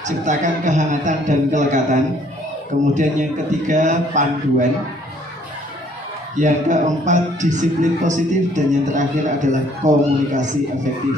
ciptakan kehangatan dan kelekatan. Kemudian yang ketiga, panduan. Yang keempat, disiplin positif. Dan yang terakhir adalah komunikasi efektif.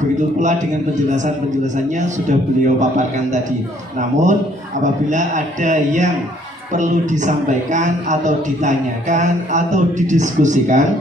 Begitu pula dengan penjelasan-penjelasannya sudah beliau paparkan tadi. Namun apabila ada yang perlu disampaikan atau ditanyakan atau didiskusikan,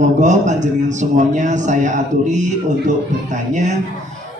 monggo panjenengan semuanya saya aturi untuk bertanya.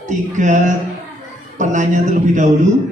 3 penanya terlebih dahulu.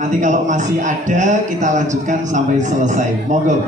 Nanti kalau masih ada kita lanjutkan sampai selesai. Monggo.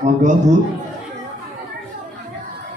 Monggo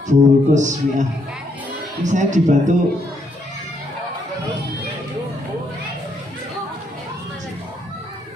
Bu Kusmiah. Ini saya dibantu.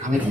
Amin.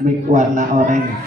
Mic warna oranye.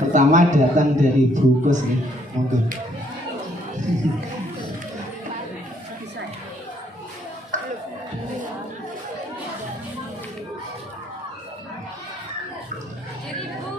Pertama datang dari Bu Kus nih. Monggo.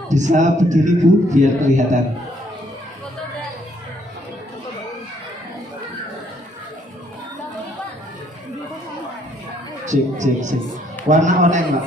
Bisa berdiri Bu biar kelihatan. Cek. Warna oranye, Pak.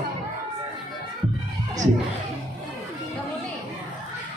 Cek.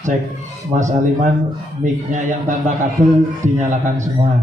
Cek Mas Aliman, mic-nya yang tanpa kabel dinyalakan semua.